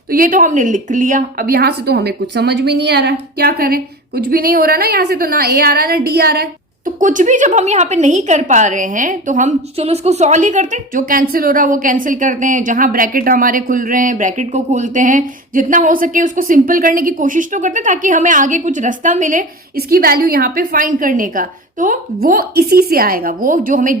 तो ये तो हमने लिख लिया। अब यहां से तो हमें कुछ समझ में नहीं आ रहा है, क्या करें, कुछ भी नहीं हो रहा ना, यहाँ से तो ना a आ रहा है ना d आ रहा है। तो कुछ भी जब हम यहाँ पे नहीं कर पा रहे हैं तो हम चलो उसको सॉल्व ही करते हैं, जो कैंसिल हो रहा है वो कैंसिल करते हैं, जहां ब्रैकेट हमारे खुल रहे हैं ब्रैकेट को खोलते हैं, जितना हो सके उसको सिंपल करने की कोशिश तो करते हैं ताकि हमें आगे कुछ रास्ता मिले इसकी वैल्यू यहाँ पे फाइंड करने का। तो वो इसी से आएगा, वो जो हमें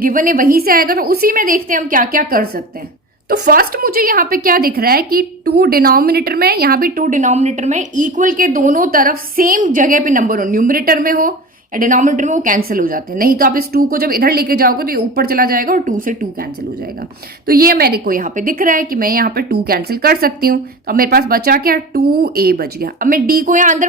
गिवन है वहीं से आएगा, तो उसी में देखते हैं हम क्या क्या कर सकते हैं। तो फर्स्ट मुझे यहाँ पे क्या दिख रहा है कि टू डिनोमिनेटर में, यहाँ भी टू डिनोमिनेटर में इक्वल के दोनों तरफ सेम जगह पे नंबर हो, न्यूमरेटर में हो या डिनोमिनेटर में, वो कैंसिल हो जाते हैं। नहीं तो आप इस 2 को जब इधर लेके जाओगे तो ये ऊपर चला जाएगा और 2 से 2 कैंसिल हो जाएगा। तो ये मेरे को यहाँ पे दिख रहा है कि मैं यहाँ पे 2 कैंसिल कर सकती हूँ। तो अब मेरे पास बचा क्या, 2a बच गया। अब मैं d को यहाँ अंदर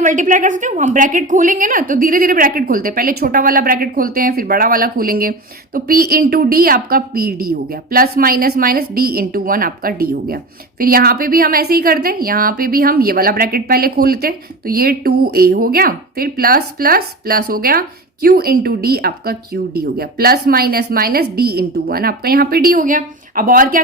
मल्टीप्लाई कर सकती हूँ। हम ब्रैकेट खोलेंगे ना तो धीरे धीरे ब्रैकेट खोलते हैं, पहले छोटा वाला ब्रैकेट खोलते हैं फिर बड़ा वाला खोलेंगे। तो p इंटू डी आपका pd हो गया, plus minus minus d into 1 आपका d हो गया। फिर यहाँ पे भी हम ऐसे ही करते हैं, यहाँ पे भी हम ये वाला ब्रैकेट पहले खोलते हैं, तो ये 2a हो गया, फिर प्लस प्लस प्लस हो गया, q इंटू डी आपका qd हो गया, plus minus minus d into 1 आपका यहाँ पे d हो गया। अब और क्या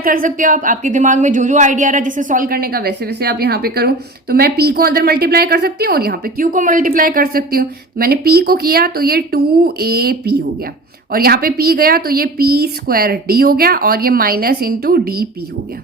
कर सकते हो आप, आपके दिमाग में जो जो आइडिया आ रहा है जैसे सॉल्व करने का वैसे वैसे आप यहाँ पे करो। तो मैं p को अंदर मल्टीप्लाई कर सकती हूँ और यहाँ पे q को मल्टीप्लाई कर सकती हूँ। तो मैंने p को किया तो ये 2ap हो गया, और यहाँ पे p गया तो ये p स्क्वायर d हो गया, और ये माइनस इंटू dp हो गया।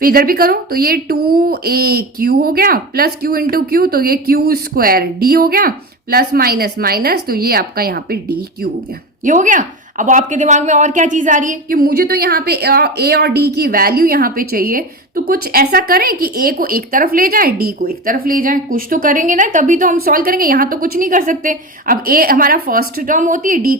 फिर इधर भी करो तो ये 2aq हो गया, प्लस q इंटू क्यू तो ये q स्क्वायर d हो गया, प्लस माइनस माइनस तो ये आपका यहाँ पे dq हो गया। ये हो गया। अब आपके दिमाग में और क्या चीज आ रही है कि मुझे तो यहाँ पे a और d की वैल्यू यहाँ पे चाहिए, तो कुछ ऐसा करें कि a को एक तरफ ले जाए, d को एक तरफ ले जाए। कुछ तो करेंगे ना, तभी तो हम सॉल्व करेंगे। यहाँ तो कुछ नहीं कर सकते। अब a हमारा फर्स्ट टर्म होती है, d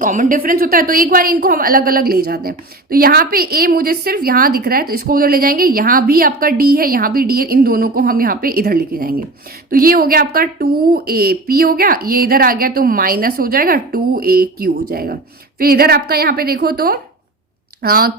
कॉमन डिफरेंस होता है, तो एक बार इनको हम अलग अलग ले जाते हैं। तो यहाँ पे a मुझे सिर्फ यहाँ दिख रहा है तो इसको उधर ले जाएंगे, यहाँ भी आपका d है, यहाँ भी d है, इन दोनों को हम यहाँ पे इधर लेके जाएंगे। तो ये हो गया आपका 2ap हो गया, ये इधर आ गया तो माइनस हो जाएगा 2aq हो जाएगा। फिर इधर आपका यहाँ पे देखो तो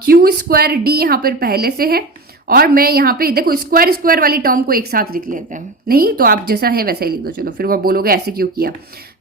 q स्क्वायर d यहाँ पर पहले से है, और मैं यहाँ पे देखो स्क्वायर स्क्वायर वाली टर्म को एक साथ लिख लेते हैं। नहीं तो आप जैसा है वैसा ही लिख दो, चलो फिर वो बोलोगे ऐसे क्यों किया।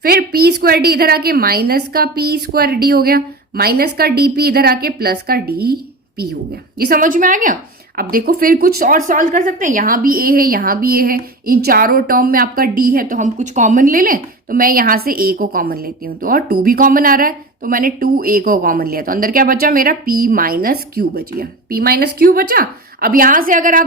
फिर p स्क्वायर डी इधर आके माइनस का p स्क्वायर डी हो गया, माइनस का dp इधर आके प्लस का dp हो गया। ये समझ में आ गया। अब देखो फिर कुछ और सॉल्व कर सकते हैं। यहाँ भी a है, यहाँ भी a है, इन चारों टर्म में आपका d है, तो हम कुछ कॉमन ले लें। तो मैं यहाँ से a को कॉमन लेती हूँ, तो और 2 भी कॉमन आ रहा है, तो मैंने 2a को कॉमन लिया, तो अंदर क्या बचा मेरा p माइनस क्यू बच गया, p माइनस क्यू बचा। अब यहां से अगर आप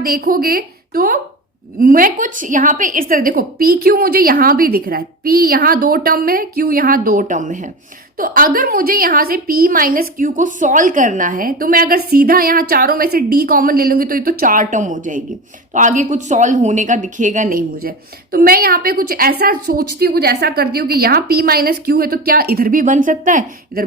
देखोगे तो मैं कुछ यहाँ पे इस तरह देखो, पी क्यू मुझे यहाँ भी दिख रहा है, p यहाँ 2 टर्म में है, q यहाँ 2 टर्म में है। तो अगर मुझे यहाँ से p माइनस क्यू को सॉल्व करना है तो मैं अगर सीधा यहाँ चारों में से d कॉमन ले लूंगी तो ये तो 4 टर्म हो जाएगी, तो आगे कुछ सॉल्व होने का दिखेगा नहीं मुझे। तो मैं यहाँ पे कुछ ऐसा सोचती हूँ, कुछ ऐसा करती हूँ कि यहाँ p माइनस क्यू है तो क्या इधर भी बन सकता है, इधर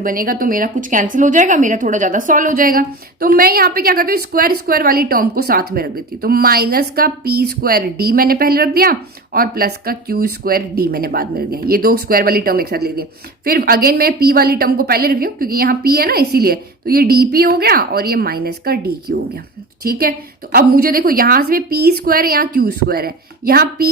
बनेगा तो मेरा कुछ कैंसिल हो जाएगा, मेरा थोड़ा ज्यादा सॉल्व हो जाएगा। तो मैं यहाँ पे क्या करती हूँ, स्क्वायर स्क्वायर वाली टर्म को साथ में रख देती हूँ। तो माइनस का p स्क्वायर d मैंने पहले रख दिया और प्लस का q स्क्वायर d मैंने बाद में रख दिया। ये 2 स्क्वायर वाली टर्म एक साथ ले दी। फिर अगेन मैं p वाली टर्म को पहले रख दी क्योंकि यहाँ p है ना इसीलिए, तो ये dp हो गया और ये माइनस का dq हो गया। ठीक है, तो अब मुझे देखो यहाँ से p स्क्वायर है, यहाँ q स्क्वायर है, यहाँ p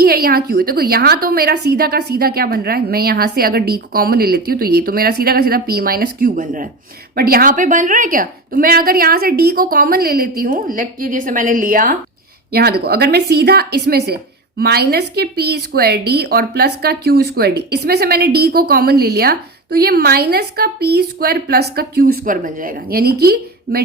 है, यहाँ q है। देखो यहाँ तो मेरा सीधा का सीधा क्या बन रहा है, मैं यहाँ से अगर d को कॉमन ले लेती हूँ तो ये तो मेरा सीधा का सीधा p माइनस क्यू बन रहा है। बट यहाँ पे बन रहा है क्या, तो मैं अगर यहाँ से d को कॉमन ले लेती हूँ, लेट जैसे मैंने लिया, यहाँ देखो अगर मैं सीधा इसमें से माइनस के p स्क्वायर डी और प्लस का q स्क्वायर डी, इसमें से मैंने d को कॉमन ले लिया, तो ये माइनस का p स्क्वायर प्लस का q स्क्वायर बन जाएगा। यानी कि मैं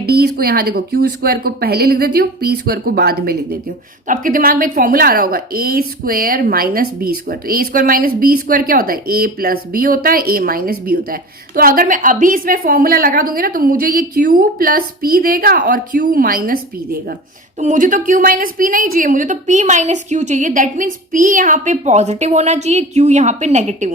d को यहाँ देखो q स्क्वायर को पहले लिख देती हूँ, p स्क्वायर को बाद में लिख देती हूँ। तो आपके दिमाग में एक फॉर्मूला आ रहा होगा a square minus b square. तो a square minus b square क्या होता है, a प्लस b होता है, a माइनस b होता है। तो अगर मैं अभी इसमें फॉर्मूला लगा दूंगी ना तो मुझे ये q प्लस p देगा और q माइनस p देगा। तो मुझे तो q माइनस p नहीं चाहिए, मुझे तो p माइनस q चाहिए। दैट मीन्स p यहाँ पे पॉजिटिव होना चाहिए, q यहाँ पे नेगेटिव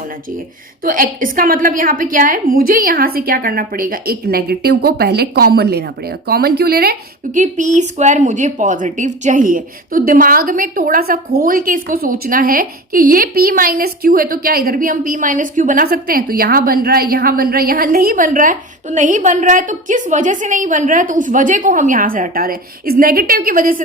होना चाहिए। तो इसका मतलब यहाँ पे क्या है, मुझे यहाँ से क्या करना पड़ेगा, एक नेगेटिव को पहले कॉमन लेना पड़ेगा। कॉमन क्यों ले रहे हैं, क्योंकि p स्क्वायर मुझे पॉजिटिव चाहिए। तो दिमाग में थोड़ा सा खोल के इसको सोचना है कि ये p माइनस क्यू है, तो क्या इधर भी हम p माइनस क्यू बना सकते हैं। तो यहाँ बन रहा है, यहाँ बन रहा है, यहाँ नहीं बन रहा है। तो नहीं बन रहा है तो किस वजह से नहीं बन रहा है, तो उस वजह को हम यहाँ से हटा रहे हैं। इस नेगेटिव की वजह से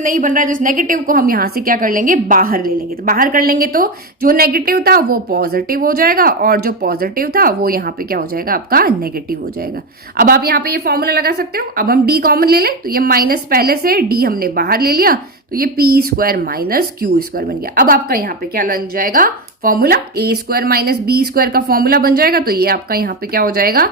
नहीं बन रहा है, तो इस नेगेटिव को हम यहाँ से क्या कर लेंगे, बाहर ले लेंगे। तो बाहर कर लेंगे तो जो नेगेटिव था वो पॉजिटिव हो जाएगा और जो पॉजिटिव था वो यहाँ पे क्या हो जाएगा, आपका नेगेटिव हो जाएगा। अब आप यहाँ पे ये फॉर्मूला लगा सकते हो। अब हम d कॉमन ले लें, तो ये माइनस पहले से d हमने बाहर ले लिया, तो ये p square minus Q square बन गया। अब आपका यहाँ पे क्या बन जाएगा formula, a square minus b square का फॉर्मूला बन जाएगा। तो ये आपका यहाँ पे क्या हो जाएगा,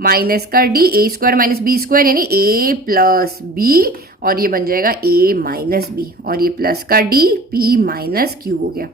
माइनस का d, a square minus b square यानी a प्लस b, और ये बन जाएगा a माइनस b, और ये प्लस का d p माइनस क्यू हो गया।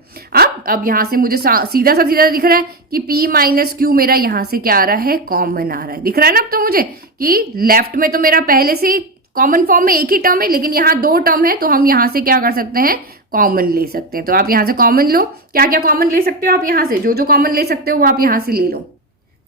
अब यहाँ से मुझे सीधा सा सीधा दिख रहा है कि p माइनस क्यू मेरा यहाँ से क्या आ रहा है, कॉमन आ रहा है। दिख रहा है ना अब तो मुझे कि लेफ्ट में तो मेरा पहले से ही कॉमन फॉर्म में एक ही टर्म है, लेकिन यहाँ दो टर्म है, तो हम यहाँ से क्या कर सकते हैं, कॉमन ले सकते हैं। तो आप यहाँ से कॉमन लो, क्या क्या कॉमन ले सकते हो आप यहाँ से, जो जो कॉमन ले सकते हो वो आप यहाँ से ले लो।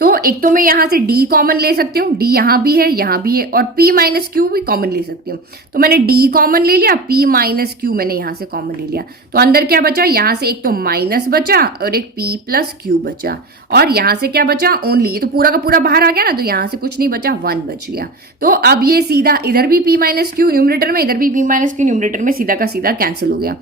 तो एक तो मैं यहाँ से d कॉमन ले सकती हूँ, d यहाँ भी है, और p माइनस क्यू भी कॉमन ले सकती हूँ। तो मैंने d कॉमन ले लिया, p माइनस क्यू मैंने यहाँ से कॉमन ले लिया। तो अंदर क्या बचा, यहाँ से एक तो माइनस बचा और एक p प्लस क्यू बचा, और यहाँ से क्या बचा, ओनली, ये तो पूरा का पूरा बाहर आ गया ना, तो यहाँ से कुछ नहीं बचा, 1 बच गया। तो अब ये सीधा इधर भी p माइनस क्यू न्यूमरेटर में, इधर भी p माइनस क्यू न्यूमरेटर में, सीधा का सीधा कैंसिल हो गया।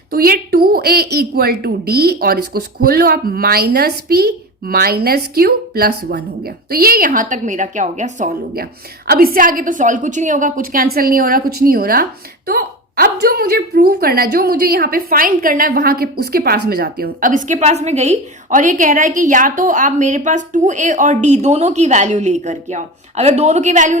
तो ये 2a इक्वल टू d, और इसको खोल लो आप, minus p minus Q plus 1 हो गया। तो ये यहां तक मेरा क्या हो गया, सॉल्व हो गया। अब इससे आगे तो सॉल्व कुछ नहीं होगा, कुछ कैंसिल नहीं हो रहा, कुछ नहीं हो रहा। तो अब जो मुझे प्रूव करना है, जो मुझे यहाँ पे फाइंड करना है, वहां के उसके पास में जाती हूँ। अब इसके पास में गई और ये कह रहा है कि या तो आप मेरे पास 2a और d दोनों की वैल्यू लेकर के आओ। अगर दोनों की वैल्यू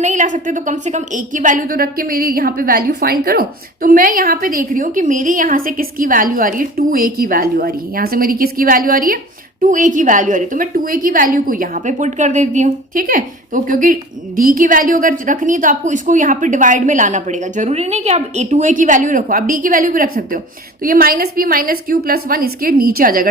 नहीं ला सकते तो कम से कम एक की वैल्यू तो रख के मेरी यहाँ पे वैल्यू फाइंड करो। तो मैं यहाँ पे देख रही हूँ कि मेरी यहाँ से किसकी वैल्यू आ रही है, 2a की वैल्यू आ रही है। यहाँ से मेरी किसकी वैल्यू आ रही है, 2a की वैल्यू आ रही है। तो मैं 2a की वैल्यू को यहाँ पे पुट कर देती हूँ, ठीक है। तो क्योंकि d की वैल्यू अगर रखनी है तो आपको इसको यहाँ पे डिवाइड में लाना पड़ेगा, जरूरी नहीं कि आप 2a की वैल्यू रखो, आप d की वैल्यू भी रख सकते हो। तो ये minus p minus Q plus 1 इसके नीचे आ जाएगा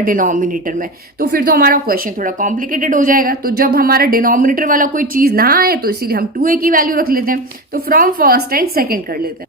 डिनोमिनेटर में। तो फिर तो हमारा क्वेश्चन थोड़ा कॉम्प्लिकेटेड हो जाएगा। तो जब हमारा डिनोमिनेटर वाला कोई चीज ना आए तो इसीलिए हम 2a की वैल्यू रख लेते हैं। तो फ्रॉम फर्स्ट एंड सेकेंड कर लेते हैं।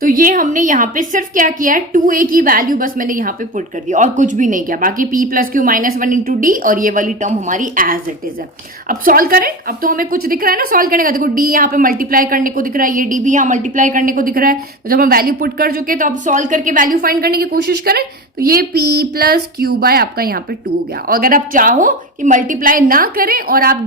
तो ये हमने यहाँ पे सिर्फ क्या किया है, 2a की वैल्यू बस मैंने यहाँ पे पुट कर दिया और कुछ भी नहीं किया। बाकी p plus Q minus 1 into D, और ये वाली टर्म हमारी एज इट इज है। अब सॉल्व करें, अब तो हमें कुछ दिख रहा है ना सॉल्व करने का। देखो d यहाँ पे मल्टीप्लाई करने को दिख रहा है, ये d भी यहाँ मल्टीप्लाई करने को दिख रहा है। तो जब हम वैल्यू पुट कर चुके तो अब सॉल्व करके वैल्यू फाइंड करने की कोशिश करें। तो ये p प्लस क्यू बाय आपका यहाँ पे 2 हो गया। और अगर आप चाहो कि मल्टीप्लाई ना करें और आप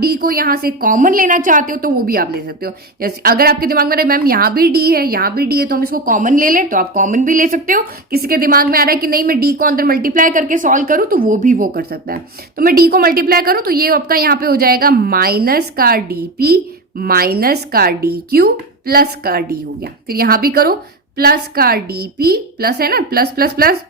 d को यहाँ से कॉमन लेना चाहते हो तो वो भी आप ले सकते हो। जैसे अगर आपके दिमाग में मैम यहाँ भी d है, यहाँ भी d है, तो हम इसको कॉमन ले लें, तो आप कॉमन भी ले सकते हो। किसी के दिमाग में आ रहा है कि नहीं मैं d को अंदर मल्टीप्लाई करके सॉल्व करूं, तो वो भी वो कर सकता है। तो मैं d को मल्टीप्लाई करूं तो ये आपका यहाँ पे हो जाएगा माइनस का dp माइनस का dq प्लस का d हो गया। फिर यहां भी करो, प्लस का dp प्लस है ना, plus plus plus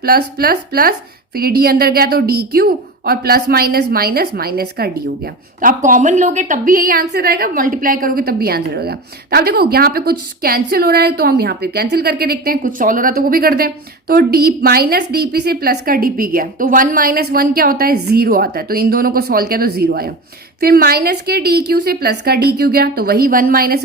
plus plus plus, फिर d अंदर गया तो dq, और प्लस माइनस माइनस माइनस का d हो गया। तो आप कॉमन लोगे तब भी यही आंसर रहेगा, मल्टीप्लाई करोगे तब भी आंसर होगा। तो आप देखो यहाँ पे कुछ कैंसिल हो रहा है, तो हम यहाँ पे कैंसिल करके देखते हैं। कुछ सॉल्व हो रहा है तो वो भी कर दें। तो d माइनस dp से प्लस का dp गया, तो 1 माइनस 1 क्या होता है, 0 आता है। तो इन दोनों को सॉल्व किया तो 0 आया। फिर माइनस के dq से प्लस का dq गया, तो वही 1 माइनस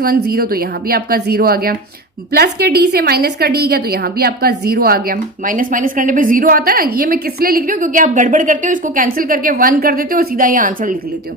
1 0, तो यहाँ भी आपका 0 आ गया। प्लस के d से माइनस का d गया, तो यहाँ भी आपका 0 आ गया। माइनस माइनस करने पे 0 आता है ना। ये मैं किस लिए लिख रही हूँ, क्योंकि आप गड़बड़ करते हो, इसको कैंसिल करके 1 कर देते हो, सीधा ये आंसर लिख लेते हो।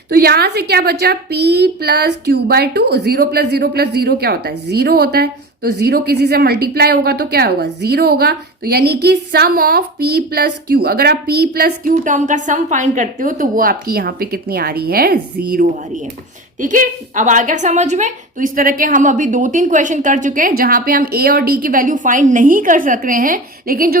तो यहाँ से क्या बचा, p plus Q by 2, 0 plus 0 plus 0 क्या होता है, 0 होता है। तो 0 किसी से मल्टीप्लाई होगा तो क्या होगा, 0 होगा। तो यानी कि सम ऑफ p प्लस क्यू, अगर आप p प्लस क्यू टर्म का सम फाइंड करते हो तो वो आपकी यहाँ पे कितनी आ रही है, 0 आ रही है। ठीक है, अब आ गया समझ में। तो इस तरह के हम अभी 2-3 क्वेश्चन कर चुके हैं जहां पे हम a और d की वैल्यू फाइंड नहीं कर सक रहे हैं, लेकिन जो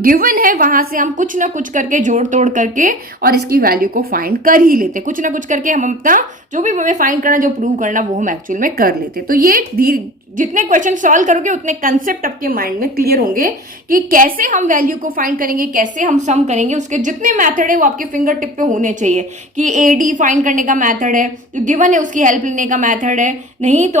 गिवन है वहां से हम कुछ ना कुछ करके जोड़ तोड़ करके और इसकी वैल्यू को फाइंड कर ही लेते। कुछ ना कुछ करके हम अपना जो भी हमें फाइंड करना, जो प्रूव करना, वो हम एक्चुअल में कर लेते। तो ये जितने क्वेश्चन सॉल्व करोगे उतने कंसेप्ट आपके माइंड में क्लियर होंगे कि कैसे हम वैल्यू को फाइंड करेंगे, कैसे हम सम करेंगे। उसके जितने मेथड है वो आपके फिंगर टिप पे होने चाहिए कि ए डी फाइंड करने का मेथड है, जो गिवन है उसकी हेल्प लेने का मेथड है, नहीं तो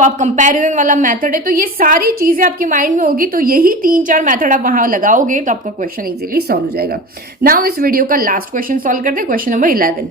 आप कंपैरिजन वाला मेथड है। तो ये सारी चीजें आपके माइंड में होगी। तो यही 3-4 मेथड आप वहां लगाओगे तो आपका क्वेश्चन इजीली सॉल्व हो जाएगा। नाउ इस वीडियो का लास्ट क्वेश्चन सॉल्व करते हैं, क्वेश्चन नंबर 11।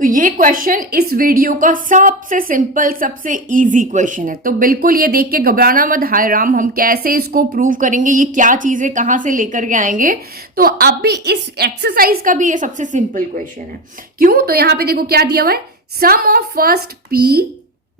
तो ये क्वेश्चन इस वीडियो का सबसे सिंपल, सबसे इजी क्वेश्चन है। तो बिल्कुल ये देख के घबराना मत, हाय राम हम कैसे इसको प्रूव करेंगे, ये क्या चीज है, कहां से लेकर के आएंगे। तो अब भी इस एक्सरसाइज का भी ये सबसे सिंपल क्वेश्चन है। क्यों, तो यहां पे देखो क्या दिया हुआ है, sum of first p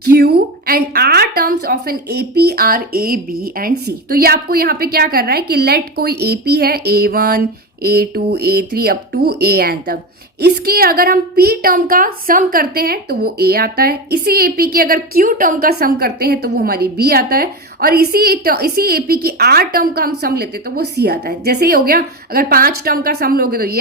Q and R terms of an AP are A, B and C। तो ये आपको यहाँ पे क्या कर रहा है कि लेट कोई AP है, A1, A2, A3 up to AN तक, इसकी अगर हम P टर्म का सम करते हैं तो वो A आता है। इसी AP की अगर Q टर्म का सम करते हैं तो वो हमारी B आता है, और इसी AP की R टर्म का हम सम लेते हैं तो वो C आता है। जैसे ही हो गया, अगर 5 टर्म का सम लोगे तो ये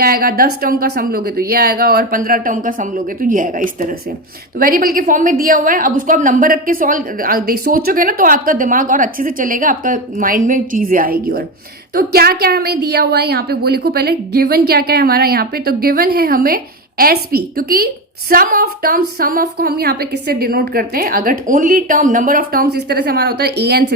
आएगा, 10 टर्म का सम लोगे तो ये आएगा, और 15 टर्म का सम लोगे तो ये आएगा, इस तरह से। तो वेरिएबल के फॉर्म में दिया हुआ है। अब उसको आप नंबर रख के सोचोगे ना तो आपका दिमाग और अच्छे से चलेगा, आपका माइंड में चीजें आएगी। और तो क्या क्या हमें दिया हुआ है यहाँ पे वो लिखो पहले। गिवन क्या क्या है हमारा यहाँ पे, तो गिवन है हमें एस पी, क्योंकि सम ऑफ टर्म्स, सम ऑफ को हम यहाँ पे किससे डिनोट करते हैं, अगर only term number of terms इस तरह से हमारा होता है ए एन से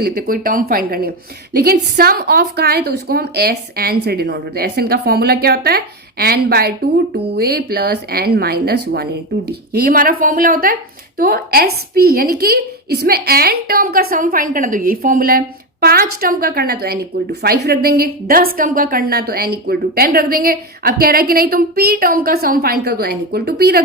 लिखते हैं, कोई टर्म फाइंड करनी है, लेकिन सम ऑफ कहा है तो उसको हम एस एन से डिनोट करते हैं। एस एन का फॉर्मूला क्या होता है, n by two, two A plus n minus one into D, यही हमारा फॉर्मूला होता है। तो एस पी यानी कि इसमें एन टर्म का सम फाइंड करना तो यही फॉर्मूला है। 5 टर्म का करना तो n इक्वल टू 5 रख देंगे, 10 टर्म का करना तो n इक्वल टू 10 रख देंगे। अब कह रहा है कि नहीं तुम p टर्म का सम फाइंड कर तो n इक्वल टू p रख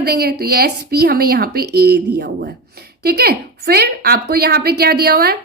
देंगे। तो ये एस पी हमें यहाँ पे a दिया हुआ है, ठीक है। फिर आपको यहाँ पे क्या दिया हुआ है,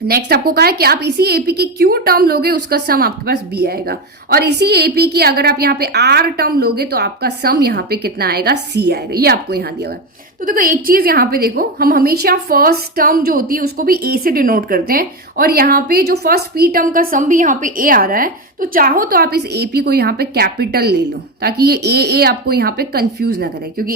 नेक्स्ट आपको कहा है कि आप इसी एपी की क्यू टर्म लोगे उसका सम आपके पास बी आएगा, और इसी एपी की अगर आप यहाँ पे आर टर्म लोगे तो आपका सम यहाँ पे कितना आएगा, सी आएगा। ये आपको यहाँ दिया हुआ है। तो देखो एक चीज यहाँ पे देखो, हम हमेशा फर्स्ट टर्म जो होती है उसको भी ए से डिनोट करते हैं, और यहाँ पे जो फर्स्ट पी टर्म का सम भी यहाँ पे ए आ रहा है, तो चाहो तो आप इस एपी को यहाँ पे कैपिटल ले लो ताकि ये ए आपको यहाँ पे कंफ्यूज ना करे, क्योंकि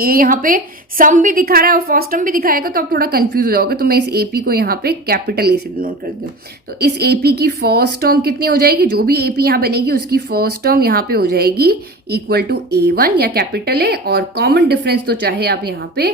ए यहाँ पे सम भी दिखा रहा है और फर्स्ट टर्म भी दिखाएगा तो आप थोड़ा कंफ्यूज हो जाओगे। तो मैं इस एपी को यहाँ पे कैपिटल ए से डिनोट कर दूं, तो इस एपी की फर्स्ट टर्म कितनी हो जाएगी, जो भी एपी यहाँ बनेगी उसकी फर्स्ट टर्म यहाँ पे हो जाएगी इक्वल टू A1 या कैपिटल ए, और कॉमन डिफरेंस तो चाहे आप यहाँ पे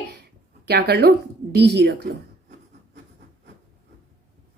क्या कर लो, डी ही रख लो,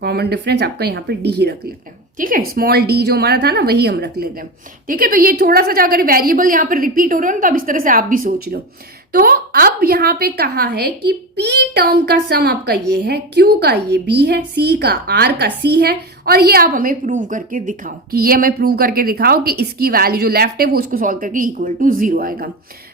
कॉमन डिफरेंस आपका यहाँ पे डी ही रख लेते हैं, ठीक है। स्मॉल डी जो हमारा था ना वही हम रख लेते हैं, ठीक है। तो ये थोड़ा सा अगर वेरिएबल यहाँ पे रिपीट हो रहे हो ना तो अब इस तरह से आप भी सोच लो। तो अब यहाँ पे कहा है कि P टर्म का सम आपका ये है, Q का ये B है, C का R का C है, और ये आप हमें प्रूव करके दिखाओ कि ये हमें प्रूव करके दिखाओ कि इसकी वैल्यू जो लेफ्ट है वो उसको सॉल्व करके इक्वल टू 0 आएगा।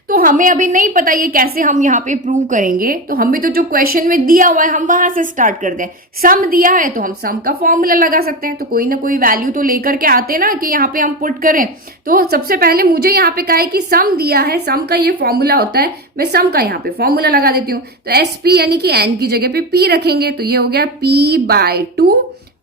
तो हमें अभी नहीं पता ये कैसे हम यहाँ पे प्रूव करेंगे, तो हमें तो जो क्वेश्चन में दिया हुआ है हम वहां से स्टार्ट करते हैं। सम दिया है तो हम सम का फॉर्मूला लगा सकते हैं, तो कोई ना कोई वैल्यू तो लेकर के आते हैं ना कि यहाँ पे हम पुट करें। तो सबसे पहले मुझे यहाँ पे कहा है कि सम दिया है, सम का ये फॉर्मूला होता है, मैं सम का यहाँ पे फॉर्मूला लगा देती हूँ। तो एस पी यानी कि एन की जगह पे पी रखेंगे, तो ये हो गया P by two,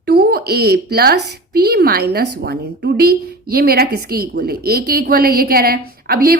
2a plus p minus 1 into D. ये मेरा किसके इक्वल है, a के इक्वल है, ये कह रहा है। अब ये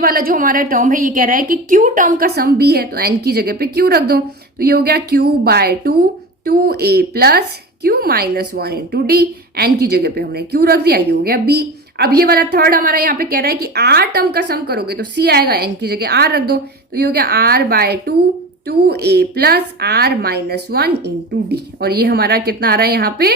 वाला जो हमारा टर्म है ये कह रहा है कि q टर्म का सम b है, तो n की जगह पे q रख दो, तो ये हो गया q by two, 2a plus q minus 1 into D. n की जगह पे हमने q रख दिया, ये हो गया b। अब ये वाला थर्ड हमारा यहाँ पे कह रहा है कि r टर्म का सम करोगे तो c आएगा, n की जगह r रख दो, तो ये हो गया r by two, 2a plus r minus 1 into D, और ये हमारा कितना आ रहा है यहाँ पे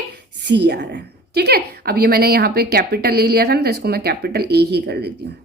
c आ रहा है, ठीक है। अब ये मैंने यहाँ पे कैपिटल ले लिया था ना, तो इसको मैं कैपिटल a ही कर देती हूँ।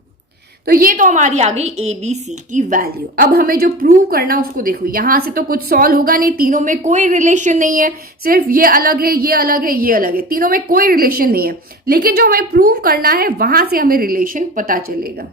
तो ये तो हमारी आ गई ए बी सी की वैल्यू। अब हमें जो प्रूव करना उसको देखो, यहां से तो कुछ सॉल्व होगा नहीं, तीनों में कोई रिलेशन नहीं है, सिर्फ ये अलग है, ये अलग है, ये अलग है, तीनों में कोई रिलेशन नहीं है। लेकिन जो हमें प्रूव करना है वहां से हमें रिलेशन पता चलेगा।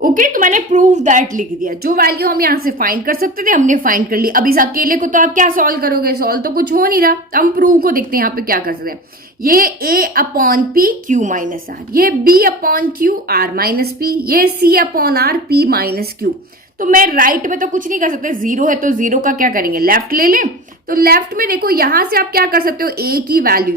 ओके, तो मैंने प्रूव दैट लिख दिया, जो वैल्यू हम यहां से फाइंड कर सकते थे हमने फाइंड कर ली। अब इस अकेले को तो आप क्या सॉल्व करोगे, सॉल्व तो कुछ हो नहीं रहा। हम प्रूव को देखते हैं यहाँ पे क्या कर सकते हैं। ये a upon P Q minus R, ये b upon Q R minus P, ये c upon R P minus Q. तो मैं राइट में तो कुछ नहीं कर सकते, जीरो है तो जीरो का क्या करेंगे, लेफ्ट ले लें। तो लेफ्ट में देखो यहां से आप क्या कर सकते हो, a की वैल्यू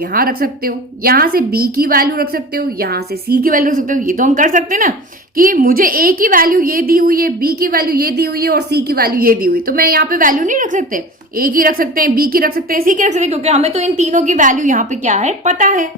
यहां रख सकते हो, यहां से b की वैल्यू रख सकते हो, यहां से c की वैल्यू रख सकते हो। ये तो हम कर सकते हैं ना कि मुझे a की वैल्यू ये दी हुई है, b की वैल्यू ये दी हुई है और c की वैल्यू ये दी हुई, तो मैं यहाँ पे वैल्यू नहीं रख सकते, a की रख सकते हैं, b की रख सकते हैं, c की रख सकते हैं, क्योंकि हमें तो इन तीनों की वैल्यू यहाँ पे क्या है पता है।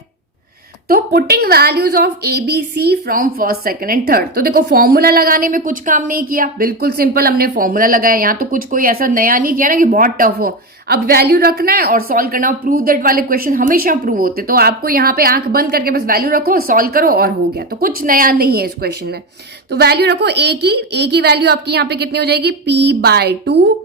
तो putting values of A B C from first, second and third. तो देखो फॉर्मूला लगाने में कुछ काम नहीं किया, बिल्कुल सिंपल हमने फॉर्मूला लगाया। यहाँ तो कुछ कोई ऐसा नया नहीं किया ना कि बहुत टफ हो। अब वैल्यू रखना है और सॉल्व करना। प्रूव दैट वाले क्वेश्चन हमेशा प्रूव होते, तो आपको यहाँ पे आंख बंद करके बस वैल्यू रखो, सॉल्व करो और हो गया। तो कुछ नया नहीं है इस क्वेश्चन में। तो वैल्यू रखो ए की वैल्यू आपकी यहाँ पे कितनी हो जाएगी, P by two,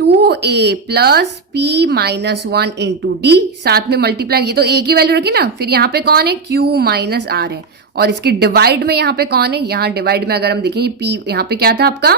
2a plus p minus 1 into D, साथ में मल्टीप्लाई, ये तो a की वैल्यू रखी ना, फिर यहाँ पे कौन है, q माइनस r है, और इसके डिवाइड में यहाँ पे कौन है, यहाँ डिवाइड में अगर हम देखें p, यहाँ पे क्या था आपका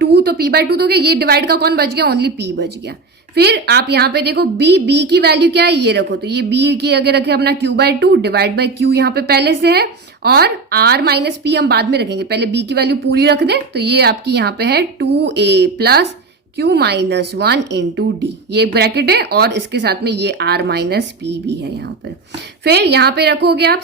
2, तो p बाय 2 तो गया, ये डिवाइड का कौन बच गया, ओनली p बच गया। फिर आप यहाँ पे देखो b की वैल्यू क्या है, ये रखो, तो ये b की अगर रखे अपना q by 2 divide by q यहाँ पे पहले से है, और r माइनस p हम बाद में रखेंगे, पहले b की वैल्यू पूरी रख दें, तो ये आपकी यहाँ पे है 2a plus q minus 1 into D, ये ब्रैकेट है, और इसके साथ में ये r माइनस पी भी है यहाँ पर। फिर यहाँ पे रखोगे आप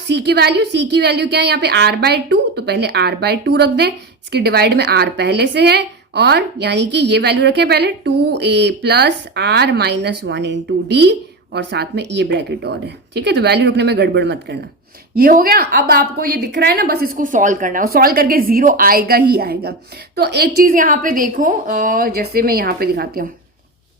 c की वैल्यू क्या है यहाँ पे r बाय 2, तो पहले r बाय 2 रख दें, इसके डिवाइड में r पहले से है, और यानी कि ये वैल्यू रखें पहले 2a plus r minus 1 into D, और साथ में ये ब्रैकेट और है, ठीक है। तो वैल्यू रखने में गड़बड़ मत करना। ये हो गया। अब आपको ये दिख रहा है ना, बस इसको सॉल्व करना है और सॉल्व करके 0 आएगा ही आएगा। तो एक चीज यहाँ पे देखो, जैसे मैं यहाँ पे दिखाती हूँ,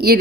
ये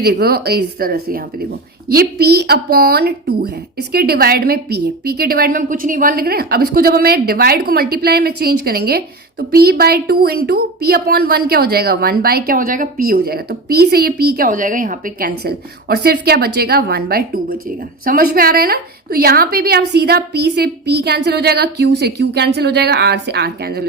देखो इस तरह से, यहाँ पे देखो ये p/2 है, इसके डिवाइड में p है, p के डिवाइड में हम कुछ नहीं 1 लिख रहे हैं। अब इसको जब हमें डिवाइड को मल्टीप्लाई में चेंज करेंगे तो p/2 इंटू p/1 क्या हो जाएगा, 1 बाय क्या हो जाएगा, p हो जाएगा। तो p से ये p क्या हो जाएगा यहाँ पे कैंसिल, और सिर्फ क्या बचेगा, 1/2 बचेगा। समझ में आ रहा है ना। तो यहाँ पे भी आप सीधा p से p कैंसिल हो जाएगा, q से q कैंसिल हो जाएगा, r से r कैंसिल हो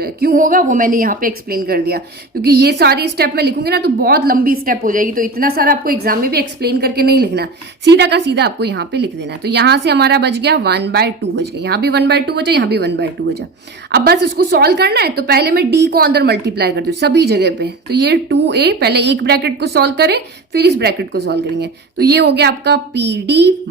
जाएगा। क्यों होगा वो मैंने यहाँ पे एक्सप्लेन कर दिया, क्योंकि ये सारी स्टेप में लिखूंगी ना तो बहुत लंबी स्टेप हो जाएगी, तो इतना सारा आपको एग्जाम में भी एक्सप्लेन करके नहीं लिखना, सीधा का सीधा आपको यहाँ पे लिख देना है। तो यहाँ से हमारा बच गया 1/2 बच गया, यहाँ भी 1/2 बचा, यहाँ भी 1/2 बचा। अब बस इसको सॉल्व करना है, तो पहले मैं d को अंदर मल्टीप्लाई करती हूँ सभी जगह पे। तो ये 2a, पहले एक ब्रैकेट को सॉल्व करें फिर इस ब्रैकेट को सॉल्व करेंगे। तो ये हो गया आपका pd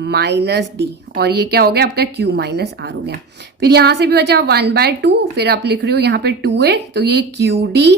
माइनस d, और ये क्या हो गया आपका q माइनस r हो गया। फिर यहां से भी बचा 1/2, फिर आप लिख रहे हो यहाँ पे 2a, तो ये qd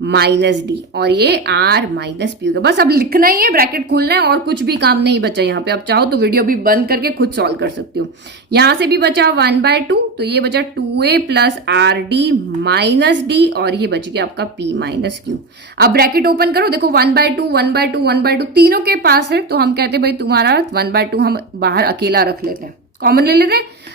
माइनस डी, और ये r माइनस पी होगा। बस अब लिखना ही है, ब्रैकेट खोलना है, और कुछ भी काम नहीं बचा यहाँ पे। आप चाहो तो वीडियो भी बंद करके खुद सॉल्व कर सकते हो। यहाँ से भी बचा 1/2, तो ये बचा 2a plus R D minus D, और ये बच गया आपका p माइनस क्यू। अब ब्रैकेट ओपन करो, देखो 1/2 1/2 1/2 तीनों के पास है, तो हम कहते हैं भाई तुम्हारा 1/2 हम बाहर अकेला रख लेते हैं, कॉमन ले लेते हैं।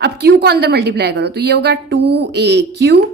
अब q को अंदर मल्टीप्लाई करो, तो ये होगा 2aq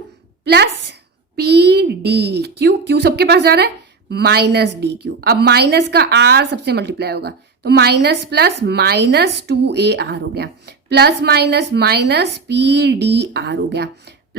प्लस pdq, q सबके पास जा रहा है, माइनस dq। अब माइनस का r सबसे मल्टीप्लाई होगा, तो माइनस प्लस माइनस 2ar हो गया, प्लस माइनस माइनस pdr हो गया,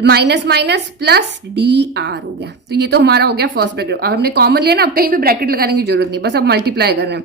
माइनस माइनस प्लस dr हो गया। तो ये तो हमारा हो गया फर्स्ट ब्रैकेट। अब हमने कॉमन लिया ना, अब कहीं पे ब्रैकेट लगाने की जरूरत नहीं, बस अब मल्टीप्लाई कर रहे हैं।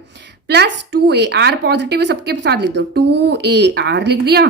प्लस 2a, r पॉजिटिव है सबके साथ लिख दो, 2ar लिख दिया,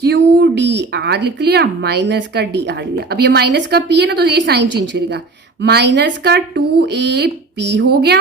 क्यू डी आर लिख लिया, माइनस का डी आर लिया। अब ये माइनस का पी है ना, तो ये साइन चेंज करेगा, माइनस का 2a p हो गया,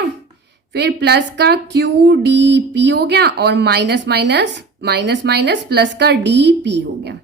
फिर प्लस का क्यू डी पी हो गया, और minus minus minus minus plus का डी पी हो गया।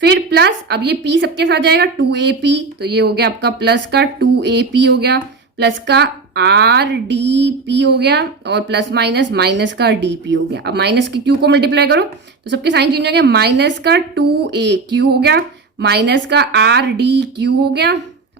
फिर प्लस, अब ये p सबके साथ जाएगा 2ap, तो ये हो गया आपका प्लस का 2ap हो गया, प्लस का आर डी पी हो गया, और प्लस माइनस माइनस का डी पी हो गया। अब माइनस के क्यू को मल्टीप्लाई करो तो सबके साइन चेंज हो गया, माइनस का 2aq हो गया, माइनस का आर डी क्यू हो गया,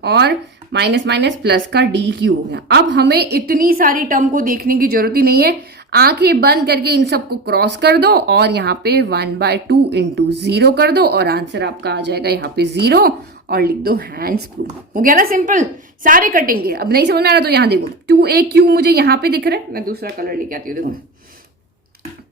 और माइनस माइनस प्लस का डी क्यू हो गया। अब हमें इतनी सारी टर्म को देखने की जरूरत ही नहीं है, आंखें बंद करके इन सबको क्रॉस कर दो और यहाँ पे 1/2 इंटू 0 कर दो, और आंसर आपका आ जाएगा यहाँ पे 0, और लिख दो हैंड्स प्रूफ। हो गया ना सिंपल, सारे कटेंगे। अब नहीं समझ में आ रहा तो यहाँ देखो 2aq मुझे यहाँ पे दिख रहा है, मैं दूसरा कलर लेके आती हूँ। देखो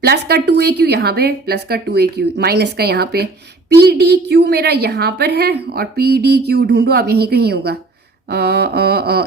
प्लस का 2aq यहाँ पे, प्लस का 2aq, माइनस का यहाँ पे, pdq मेरा यहाँ पर है, और pdq ढूंढो आप, यहीं कहीं होगा,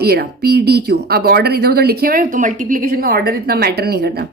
ये रहा pdq। अब ऑर्डर इधर उधर लिखे हुए तो मल्टीप्लीकेशन में ऑर्डर इतना मैटर नहीं करता।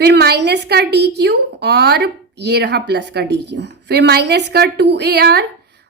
फिर माइनस का dq, और ये रहा प्लस का dq, फिर माइनस का 2ar,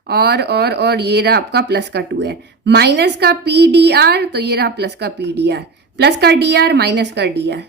और ये रहा आपका प्लस का 2ar, माइनस का pdr, तो ये रहा प्लस का pdr, प्लस का dr माइनस का dr,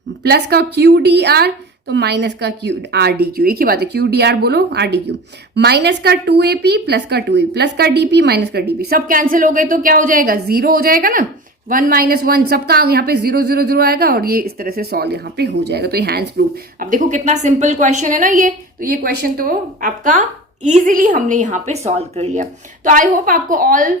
प्लस का qdr, तो माइनस का आर डी क्यू, एक ही बात है, क्यू डी आर बोलो आर डी क्यू, माइनस का 2ap प्लस का 2ap, प्लस का dp माइनस का dp, सब कैंसिल हो गए तो क्या हो जाएगा, 0 हो जाएगा ना, 1 माइनस 1 सबका यहाँ पे 0 0 0 आएगा, और ये इस तरह से सॉल्व यहाँ पे हो जाएगा। तो ये हैंड्स प्रूफ। अब देखो कितना सिंपल क्वेश्चन है ना ये, तो ये क्वेश्चन तो आपका इजीली हमने यहाँ पे सॉल्व कर लिया। तो आई होप आपको ऑल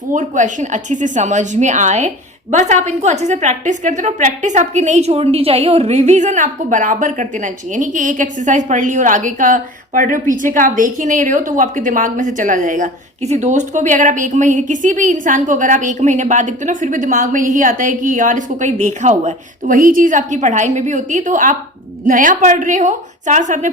4 क्वेश्चन अच्छे से समझ में आए। बस आप इनको अच्छे से प्रैक्टिस करते रहो, प्रैक्टिस आपकी नहीं छोड़नी चाहिए, और रिवीजन आपको बराबर करते रहना चाहिए। नहीं कि एक एक्सरसाइज पढ़ ली और आगे का पढ़ रहे हो, पीछे का आप देख ही नहीं रहे हो, तो वो आपके दिमाग में से चला जाएगा। किसी दोस्त को भी अगर आप 1 महीने, किसी भी इंसान को अगर आप 1 महीने बाद देखते हो ना, फिर भी दिमाग में यही आता है कि यार इसको कहीं देखा हुआ है। तो वही चीज आपकी पढ़ाई में भी होती है। तो आप नया पढ़ रहे हो, साथ साथ में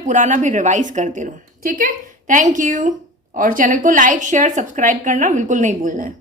पुराना भी रिवाइज करते रहो। ठीक है, थैंक यू। और चैनल को लाइक शेयर सब्सक्राइब करना बिल्कुल नहीं भूलना है।